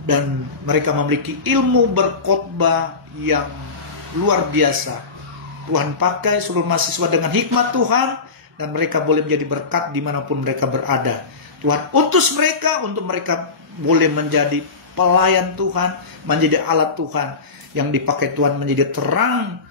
dan mereka memiliki ilmu berkhotbah yang luar biasa. Tuhan pakai seluruh mahasiswa dengan hikmat Tuhan, dan mereka boleh menjadi berkat dimanapun mereka berada. Tuhan utus mereka untuk mereka boleh menjadi pelayan Tuhan, menjadi alat Tuhan yang dipakai Tuhan menjadi terang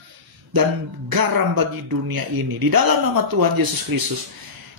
dan garam bagi dunia ini. Di dalam nama Tuhan Yesus Kristus,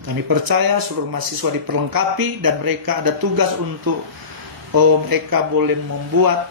kami percaya seluruh mahasiswa diperlengkapi dan mereka ada tugas untuk mereka boleh membuat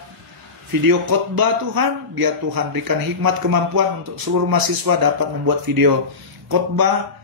video khotbah Tuhan. Biar Tuhan berikan hikmat kemampuan untuk seluruh mahasiswa dapat membuat video khotbah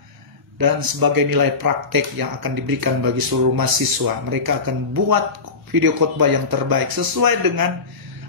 dan sebagai nilai praktek yang akan diberikan bagi seluruh mahasiswa. Mereka akan buat video khotbah yang terbaik sesuai dengan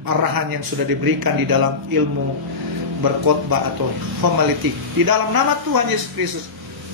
arahan yang sudah diberikan di dalam ilmu berkhotbah atau homiletik. Di dalam nama Tuhan Yesus Kristus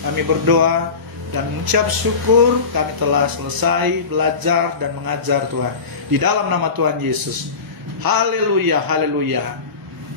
kami berdoa dan mengucap syukur kami telah selesai belajar dan mengajar Tuhan. Di dalam nama Tuhan Yesus. Haleluya, haleluya.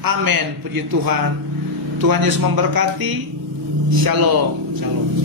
Amin. Puji Tuhan. Tuhan Yesus memberkati. Shalom, shalom.